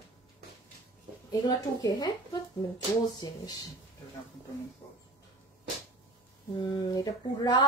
এগুলা 2K। হ্যাঁ, জোস জিনিস। এটা পুরা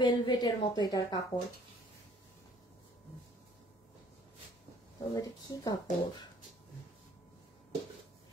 ভেলভেটের মতো এটার কাপড়। এটা কি কাপড়?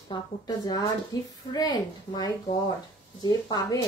কাপড়টা যা ডিফারেন্ট, মাই গড, যে পাবে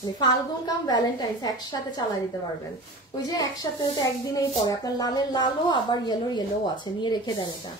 মানে ফাল্গুন কাম ভ্যালেন্টাইন্স একসাথে চালাই দিতে পারবেন। ওই যে একসাথে একদিনেই পরে আপনার লালের লালও আবার ইয়েলোর ইয়েলো আছে, নিয়ে রেখে দেন। এটা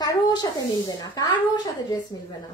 কারোর সাথে মিলবে না, কারোর সাথে ড্রেস মিলবে না।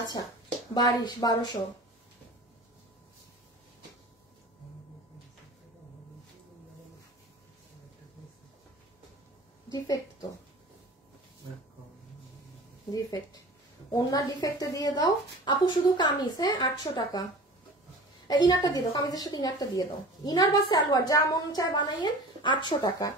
আচ্ছা, 1200। ডিফেক্ট তো, ডিফেক্ট, ওনার ডিফেক্টে দিয়ে দাও আপু। শুধু কামিজ, হ্যাঁ, 800 টাকা। ইনারটা দিয়ে দাও, কামিজের সাথে ইনারটা দিয়ে দাও। ইনার বা সালোয়ার যা মন চায় বানাইয়েন। 800 টাকা,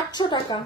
800 টাকা।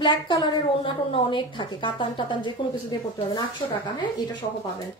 ব্ল্যাক কালারের ওড়না টোনা অনেক থাকে, কাতান টাতান যে কোনো কিছু দিয়ে পড়তে পারবেন। 800 টাকা। হ্যাঁ, এটা সহ পাবেন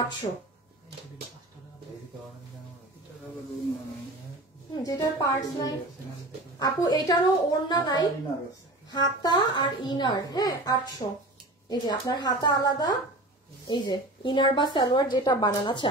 800। যেটার পার্টস নাই আপু, এটারও ওড়না নাই, হাতা আর ইনার। হ্যাঁ, 800। এই যে আপনার হাতা আলাদা, এই যে ইনার বা সালোয়ার যেটা বানান। আচ্ছা,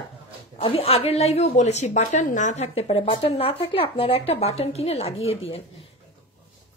আমি আগের লাইভেও বলেছি বাটন না থাকতে পারে, বাটন না থাকলে আপনারা একটা বাটন কিনে লাগিয়ে দিয়েন,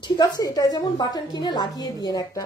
ঠিক আছে? এটা যেমন বাটন কিনে লাগিয়ে দিয়েন একটা,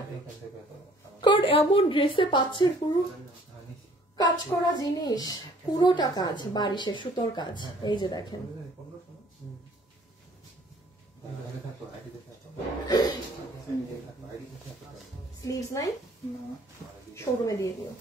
কারণ এমন ড্রেসে পাচ্ছেন পুরো কাজ করা জিনিস, পুরোটা কাজ, বারিশের সুতোর কাজ। এই যে দেখেন, স্লিভস নাই, শোরুমে দিয়ে দিও।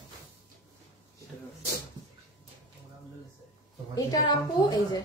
এটা আপু, এই যে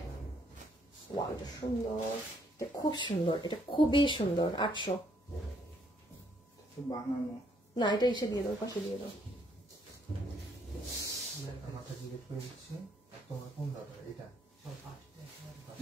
ওয়াও, এটা সুন্দর, এটা খুব সুন্দর, এটা খুবই সুন্দর। 800 বানানো না, এটা এসে দিয়ে দাও, পাশে দিয়ে দাও। তোমার কোন দাদা এটা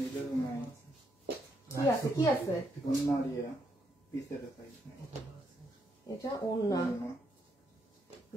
এটারও নাই। কি আছে কি আছে? ওনার ইয়ে, পিসের সাইজ। এটা ওড়না,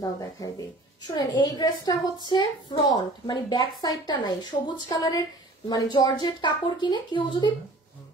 দাও দেখাই দিই। শুনেন, এই ড্রেসটা হচ্ছে ফ্রন্ট মানে ব্যাক সাইডটা নাই, সবুজ কালারের মানে জর্জেট কাপড় কিনে কেউ যদি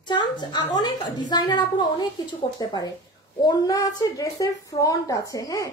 চান, অনেক ডিজাইনার আপুরা অনেক কিছু করতে পারে। ওড়না আছে, ড্রেসের ফ্রন্ট আছে, হ্যাঁ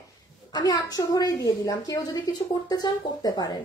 আমি 800 ধরেই দিয়ে দিলাম, কেউ যদি কিছু করতে চান করতে পারেন।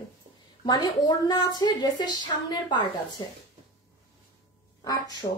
মানে ওড়না আছে, ড্রেসের সামনের পার্ট আছে, 800।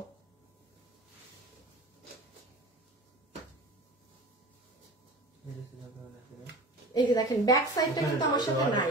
এই যে দেখেন ব্যাক সাইডটা কিন্তু আমার সাথে নাই,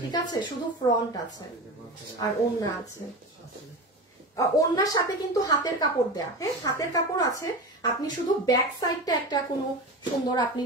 ঠিক আছে, শুধু ফ্রন্ট আছে আর ওড়না আছে। ওড়নার সাথে কিন্তু হাতের কাপড় দেয়া, হ্যাঁ হাতের কাপড় আছে। আপনি শুধু ব্যাক সাইডটা একটা কোনো সুন্দর, আপনি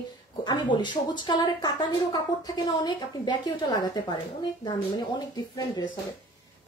আমি বলি সবুজ কালারের কাতানেরও কাপড় থাকে না অনেক, আপনি ব্যাকে ওটা লাগাতে পারেন, অনেক দামি, মানে অনেক ডিফারেন্ট ড্রেস হবে।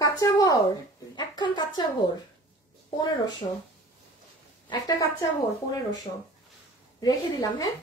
কাচ্চা ভোর, একখান কাচ্চা ভোর 1500, একটা কাচ্চা ভোর 1500 রেখে দিলাম। হ্যাঁ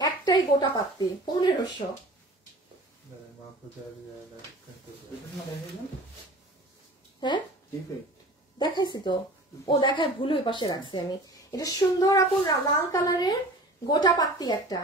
একটাই গোটা পাত্তি 1500। হ্যাঁ দেখাইছি তো, ও দেখায় ভুল ওই পাশে রাখছি আমি। এটা সুন্দর আপন লাল কালারের গোটা পাত্তি একটা।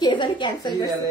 কে জানি ক্যান্সেল করছে,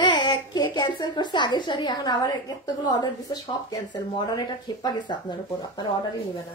হ্যাঁ কে ক্যান্সেল করছে আগের শাড়ি, এখন আবার এতগুলো অর্ডার দিচ্ছে, সব ক্যান্সেল। মডার এটা খেপা গেছে আপনার উপর, আপনারা অর্ডারই নিবে না।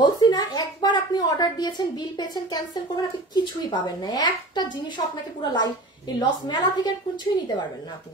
বলছি না, একবার আপনি অর্ডার দিয়েছেন, বিল পেয়েছেন, ক্যান্সেল করবেন, আপনি কিছুই পাবেন না। একটা জিনিসও আপনাকে পুরো লাইফ এই লস, মেলা থেকে কিছুই নিতে পারবেন না আপনি।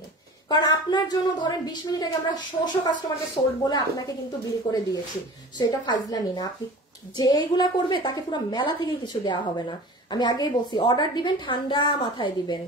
কারণ আপনার জন্য ধরেন 20 মিনিট আগে আমরা 100 কাস্টমারকে সোল্ড বলে আপনাকে কিন্তু বিল করে দিয়েছি, সেটা ফাইজলামি না। আপনি যে এইগুলা করবে তাকে পুরো মেলা থেকে কিছু দেওয়া হবে না। আমি আগেই বলছি, অর্ডার দিবেন ঠান্ডা মাথায় দিবেন।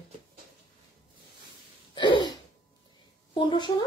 1500 না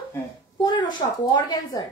1500 আপু, অর্গানজার,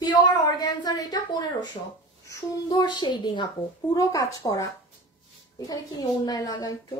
পিওর অর্গানজার, এটা 1500। সুন্দর শেডিং আপু, পুরো কাজ করা। এখানে কি অন্যায় লাগা একটু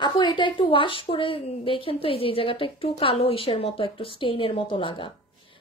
আপু, এটা একটু ওয়াশ করে দেখেন তো, এই যে জায়গাটা একটু কালো ইসের মতো, একটু স্টেইনের মতো লাগা।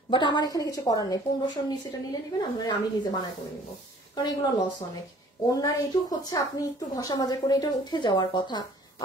বাট আমার এখানে কিছু করার নেই, 1500 নিচে এটা নিলে নিবেন, আমি নিজে বানায় করে নিবো, কারণ এগুলো লস অনেক। অন্যার এইটুক হচ্ছে আপনি একটু ঘষা মাজা করে এটা উঠে যাওয়ার কথা।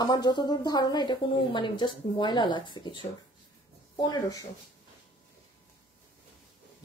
আমার যতদূর ধারণা এটা কোনো মানে জাস্ট ময়লা লাগছে কিছু। 1500।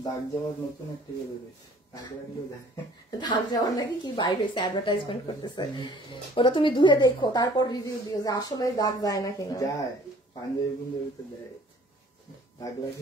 দাগ যাওয়ার নতুন একটা ইয়ে বেরিয়েছে, দাগ যাওয়ার নাকি কি বাইরে হয়েছে, অ্যাডভার্টাইজমেন্ট করতেছে। ওটা তুমি ধুয়ে দেখো, তারপর রিভিউ দিও যে আসলে দাগ যায় না কিনা। যায়, পাঞ্জাবি পুঞ্জাবিতে যায় দাগ লাগে।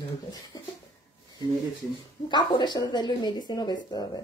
মেডিসিন, কাপড়ের সাথে তাইলে মেডিসিনও বেচতে হবে।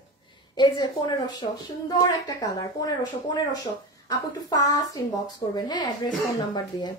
এই যে 1500, সুন্দর একটা কালার, 1500। আপু একটু ফাস্ট ইনবক্স করবেন, হ্যাঁ অ্যাড্রেস ফোন নাম্বার দিয়ে।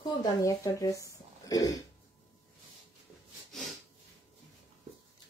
খুব দামি একটা ড্রেস।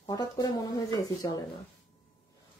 হঠাৎ করে মনে হয় যে এসি চলে না,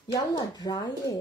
ইয়াল্লা ড্রাইয়ে।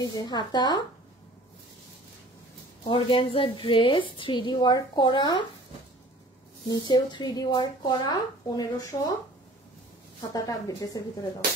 এই যে হাতা, অর্গানজা ড্রেস, 3D ওয়ার্ক করা, নিচেও 3D ওয়ার্ক করা, 1500। হাতাটা ড্রেসের ভিতরে দাও।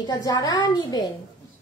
এটা যারা নিবেন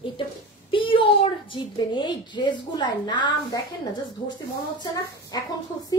এটা পিওর জিতবেন। এই ড্রেসগুলার নাম দেখেন না, জাস্ট ধরছি মনে হচ্ছে না এখন খুলছি,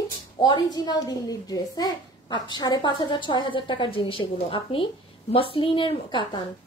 অরিজিনাল দিল্লির ড্রেস। হ্যাঁ 5500 6000 টাকার জিনিস এগুলো। আপনি মসলিনের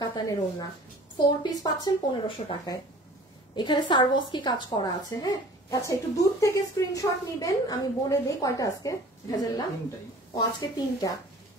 কাতানের ওড়না 4 পিস পাচ্ছেন 1500 টাকায়। এখানে সার্ভসকি কাজ করা আছে। হ্যাঁ আচ্ছা, একটু দূর থেকে স্ক্রিনশট নিবেন, আমি বলে দেই কয়টা আজকে ভেজাল্লা। ও আজকে 3টা।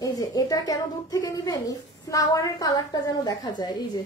এই যে এটা কেন দূর থেকে নিবেন, এই ফ্লাওয়ারের কালারটা যেন দেখা যায়। এই যে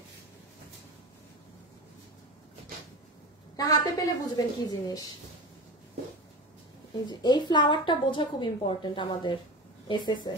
হাতে পেলে বুঝবেন কি জিনিস। এই যে এই ফ্লাওয়ারটা বোঝা খুব ইম্পর্টেন্ট আমাদের এসএস এ।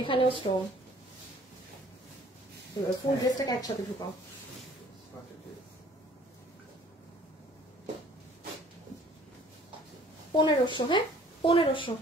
এখানেও স্টোন। ফুল ড্রেসটাকে একসাথে ঢুকাও। $1500। হ্যাঁ 1500।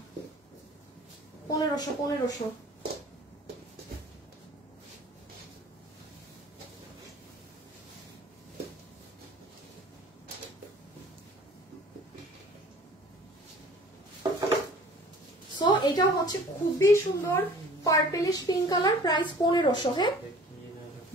সো এটাও হচ্ছে খুবই সুন্দর পার্পেলিশ পিঙ্ক কালার, প্রাইস 1500। হ্যাঁ,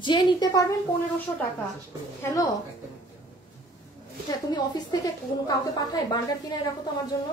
যে নিতে পারবেন 1500 টাকা। হ্যালো, হ্যাঁ তুমি অফিস থেকে কোনো কাউকে পাঠায় বার্গার কিনে রাখো তো আমার জন্য।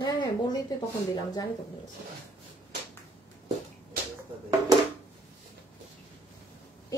হ্যাঁ হ্যাঁ বললেই তো তখন দিলাম, জানি তো বলেছি।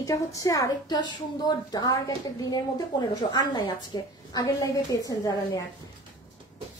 এটা হচ্ছে আরেকটা সুন্দর ডার্ক একটা গ্রিনের মধ্যে 1500, আর নাই আজকে, আগের লাইভে পেয়েছেন যারা নেয়ার।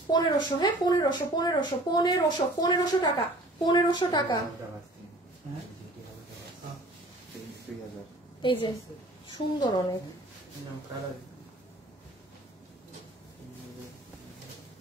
1500, হ্যাঁ 1500 টাকা, 1500 টাকা। এই যে সুন্দর অনেক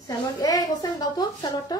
স্যালোয়ার। এই হোসেন দাও তো স্যালোয়ারটা।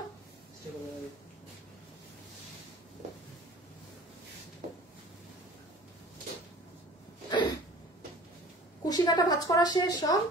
কুশি কাটা ভাঁজ করা শেষ সব?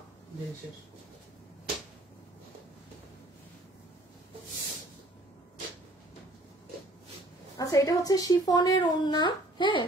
আচ্ছা এটা হচ্ছে শিফনের ওড়না, হ্যাঁ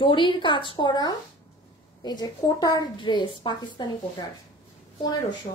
ডোরির কাজ করা, এই যে কোটার ড্রেস, পাকিস্তানি কোটার, 1500।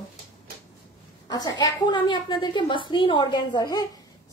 আচ্ছা এখন আমি আপনাদেরকে মাসলিন অর্গানজার, হ্যাঁ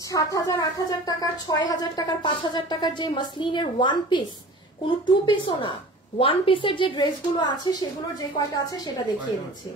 7000 8000 টাকার 6000 টাকার 5000 টাকার যে মাসলিনের ওয়ান পিস, কোনো টু পিসও না, ওয়ান পিসের যে ড্রেসগুলো আছে সেগুলোর যে কয়টা আছে সেটা দেখিয়ে দিচ্ছি।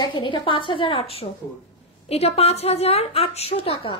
দেখেন এটা 5800, এটা 5800 টাকা,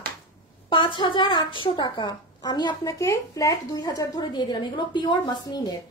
5800 টাকা। আমি আপনাকে ফ্ল্যাট 2000 ধরে দিয়ে দিলাম। এগুলো পিওর মাসলিনের,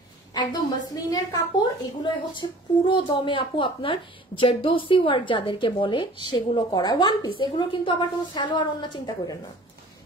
একদম মাসলিনের কাপড়। এগুলো হচ্ছে পুরো দমে আপু আপনার জারদোসি ওয়ার্ক যাদেরকে বলে সেগুলো করা ওয়ান পিস। এগুলো কিন্তু আবার কোনো সালোয়ার ওড়না চিন্তা করেন না,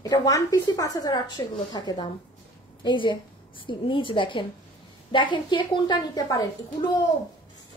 এটা ওয়ান পিসই 5800 এগুলো থাকে দাম। এই যে নিচ দেখেন, দেখেন কে কোনটা নিতে পারেন, এগুলো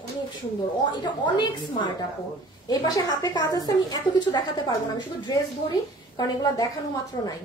অনেক সুন্দর, এটা অনেক স্মার্ট আপু। এই পাশে হাতে কাজ আছে, আমি এত কিছু দেখাতে পারবো না, আমি শুধু ড্রেস ধরি কারণ এগুলো দেখানো মাত্র নাই।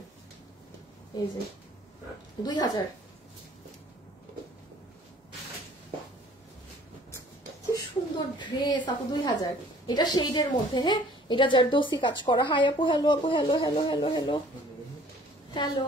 এই যে 2000, কি সুন্দর ড্রেস আপু, 2000। এটা শেডের মধ্যে, হ্যাঁ এটা জারদোসি কাজ করা। হাই আপু, হ্যালো আপু, hello hello hello hello hello.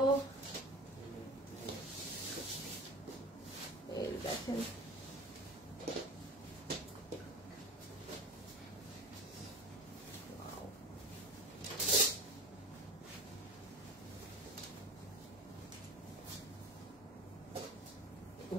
এই দেখেন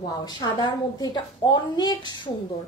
ওয়াও, সাদার মধ্যে এটা অনেক সুন্দর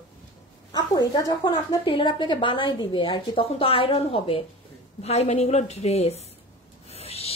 আপু। এটা যখন আপনার টেলার আপনাকে বানাই দিবে আর কি, তখন তো আয়রন হবে ভাই, মানে এগুলো ড্রেস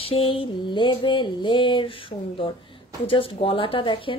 সেই লেভেলের সুন্দর। তো জাস্ট গলাটা দেখেন,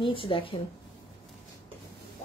নিচ দেখেন,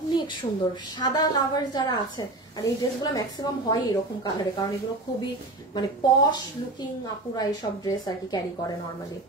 অনেক সুন্দর। সাদা লাভার যারা আছে, আর এই ড্রেসগুলো ম্যাক্সিমাম হয় এরকম কালারে, কারণ এগুলো খুবই মানে পশ লুকিং আপুরা এইসব ড্রেস আর কি ক্যারি করে নর্মালি।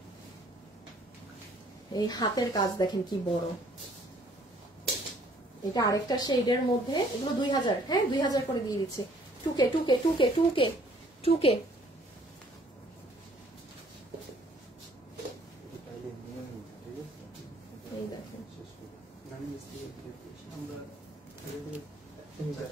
এই হাতের কাজ দেখেন কি বড়। এটা আরেকটা শেডের মধ্যে, এগুলো 2000, হ্যাঁ 2000 করে দিয়ে দিচ্ছে। টুকে টুকে টুকে টুকে টুকে এই দেখেন,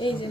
এই যে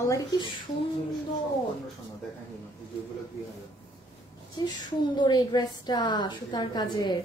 আল্লাহ কি সুন্দর, যে সুন্দর এই ড্রেসটা, সুতার কাজের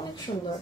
অনেক সুন্দর।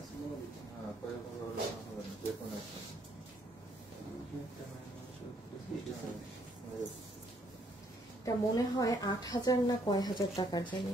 এটা মনে হয় 8000 না কয় হাজার টাকার জন্য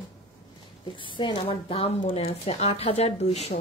দেখছেন, আমার দাম মনে আছে 8200,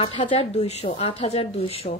8200, 8200।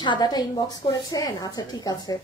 সাদাটা ইনবক্স করেছেন, আচ্ছা ঠিক আছে।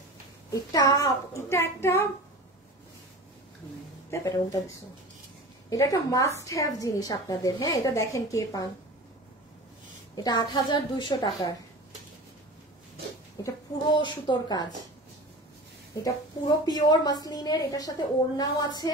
এটা একটা এটা একটা মাস্ট হ্যাভ জিনিস আপনাদের, হ্যাঁ এটা দেখেন কে পান। এটা 8200 টাকার, এটা পুরো সুতোর কাজ, এটা পুরো পিওর মাসলিনের, এটার সাথে ওড়নাও আছে।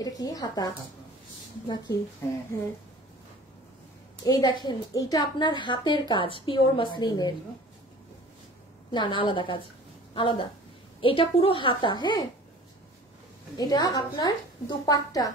এটা কি হাতা নাকি? হ্যাঁ এই দেখেন, এইটা আপনার হাতের কাজ, পিওর মাসলিনের, না না আলাদা কাজ, আলাদা। এটা পুরো হাতা, হ্যাঁ এটা আপনার দুপাট্টা,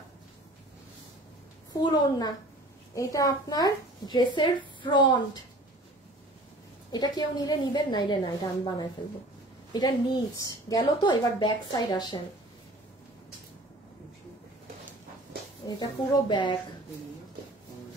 ফুল ওড়না। এটা আপনার ড্রেসের ফ্রন্ট, এটা কেউ নিলে নিবেন না, এটা না, এটা আমি বানাই ফেলবো। এটা নিচ গেল তো, এবার ব্যাক সাইড আসেন। এটা পুরো ব্যাক,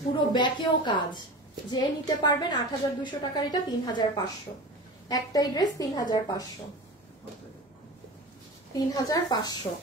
পুরো ব্যাকেও কাজ। যে নিতে পারবেন ৮,২০০ টাকার, এটা ৩,৫০০। একটাই ড্রেস 3,500, 3,500,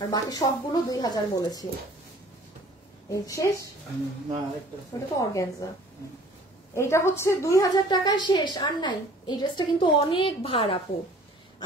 আর বাকি সবগুলো 2,000 বলেছি। এই শেষ, ওটা তো অর্গানজা। এইটা হচ্ছে 2,000 টাকায় শেষ, আর নাই। এই ড্রেসটা কিন্তু অনেক ভার আপু,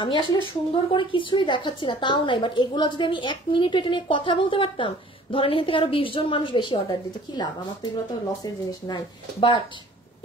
আমি আসলে সুন্দর করে কিছুই দেখাচ্ছি না, তাও নাই। বাট এগুলো যদি আমি 1 মিনিট এটা নিয়ে কথা বলতে পারতাম, ধরেন এখান থেকে আরো 20 জন মানুষ বেশি অর্ডার দিত, কি লাভ? আমার তো এগুলো তো লসের জিনিস নাই। বাট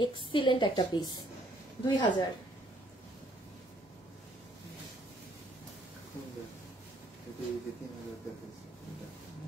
এক্সিলেন্ট একটা পিস, 2,000।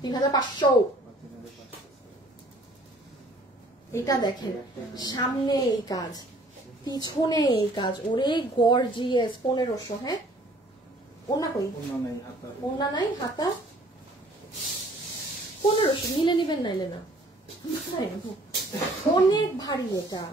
3,500। এটা দেখেন, সামনে এই কাজ, পিছনে এই কাজ, ওরে গর্জিয়াস। 1,500। হ্যাঁ, ওনা কই? ওনা নাই, হাতা 1,500। নিলে নিবেন, নাইলে না। অনেক ভারী এটা,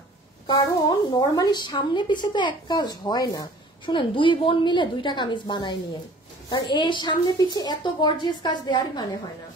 কারণ নর্মালি সামনে পিছে তো এক কাজ হয় না। শুনেন, 2 বোন মিলে 2টা কামিজ বানাই নিয়ে, কারণ এই সামনে পিছে এত গর্জিয়াস কাজ দেওয়ারই মানে হয় না।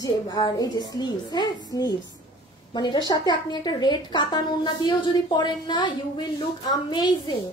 যে আর এই যে স্লিভস, হ্যাঁ স্লিভস, মানে এটার সাথে আপনি একটা রেড কাতান ওড়না দিয়েও যদি পরেন না, you will look amazing.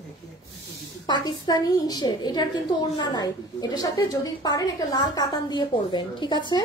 Pakistani ইশের, এটার কিন্তু ওড়না নাই, এটার সাথে যদি পারেন একটা লাল কাতান দিয়ে পরবেন, ঠিক আছে?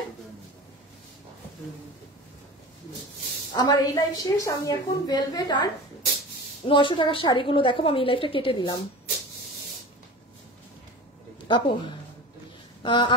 আমার এই লাইফ শেষ, আমি এখন ভেলভেট আর 900 টাকার শাড়িগুলো দেখাবো। আমি এই লাইফটা কেটে দিলাম।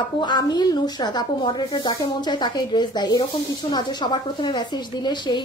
আপু আমিল নুসরাত, আপু মডারেটর যাকে মন চায় তাকে ড্রেস দেয়, এরকম কিছু না যে সবার প্রথমে মেসেজ দিলে সেই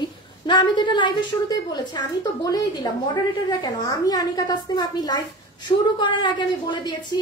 না। আমি তো এটা লাইভের শুরুতেই বলেছি, আমি তো বলেই দিলাম মডারেটররা কেন। আমি আনিকা তাসলিমা, আপনি লাইভ শুরু করার আগে আমি বলে দিয়েছি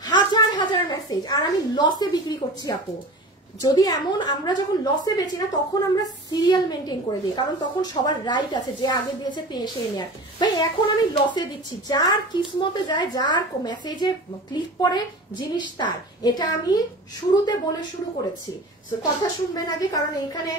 হাজার হাজার মেসেজ, আর আমি লসে বিক্রি করছি আপু। যদি এমন আমরা যখন লসে বেচি না, তখন আমরা সিরিয়াল মেনটেন করে দিই, কারণ তখন সবার রাইট আছে, যে আগে দিয়েছে সে নেয়ার। ভাই এখন আমি লসে দিচ্ছি, যার কিসমতে যায়, যার মেসেজে ক্লিক করে জিনিস তার। এটা আমি শুরুতে বলে শুরু করেছি, কথা শুনবেন আগে, কারণ এখানে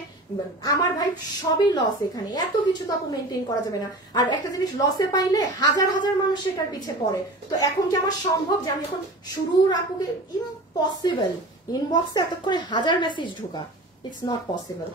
আমার ভাই সবই লস। এখানে এত কিছু তো আপু মেনটেন করা যাবে না। আর একটা জিনিস লসে পাইলে হাজার হাজার মানুষ সেটার পিছে পড়ে। তো এখন কি আমার সম্ভব যে আমি এখন শুরুর আপুকে? ইম্পসিবল। ইনবক্সে এতক্ষণে 1000 মেসেজ ঢোকা, ইটস নট পসিবল।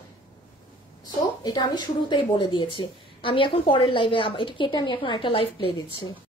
সো এটা আমি শুরুতেই বলে দিয়েছি। আমি এখন পরের লাইভে এটা কেটে আমি এখন একটা লাইভ প্লে দিচ্ছি।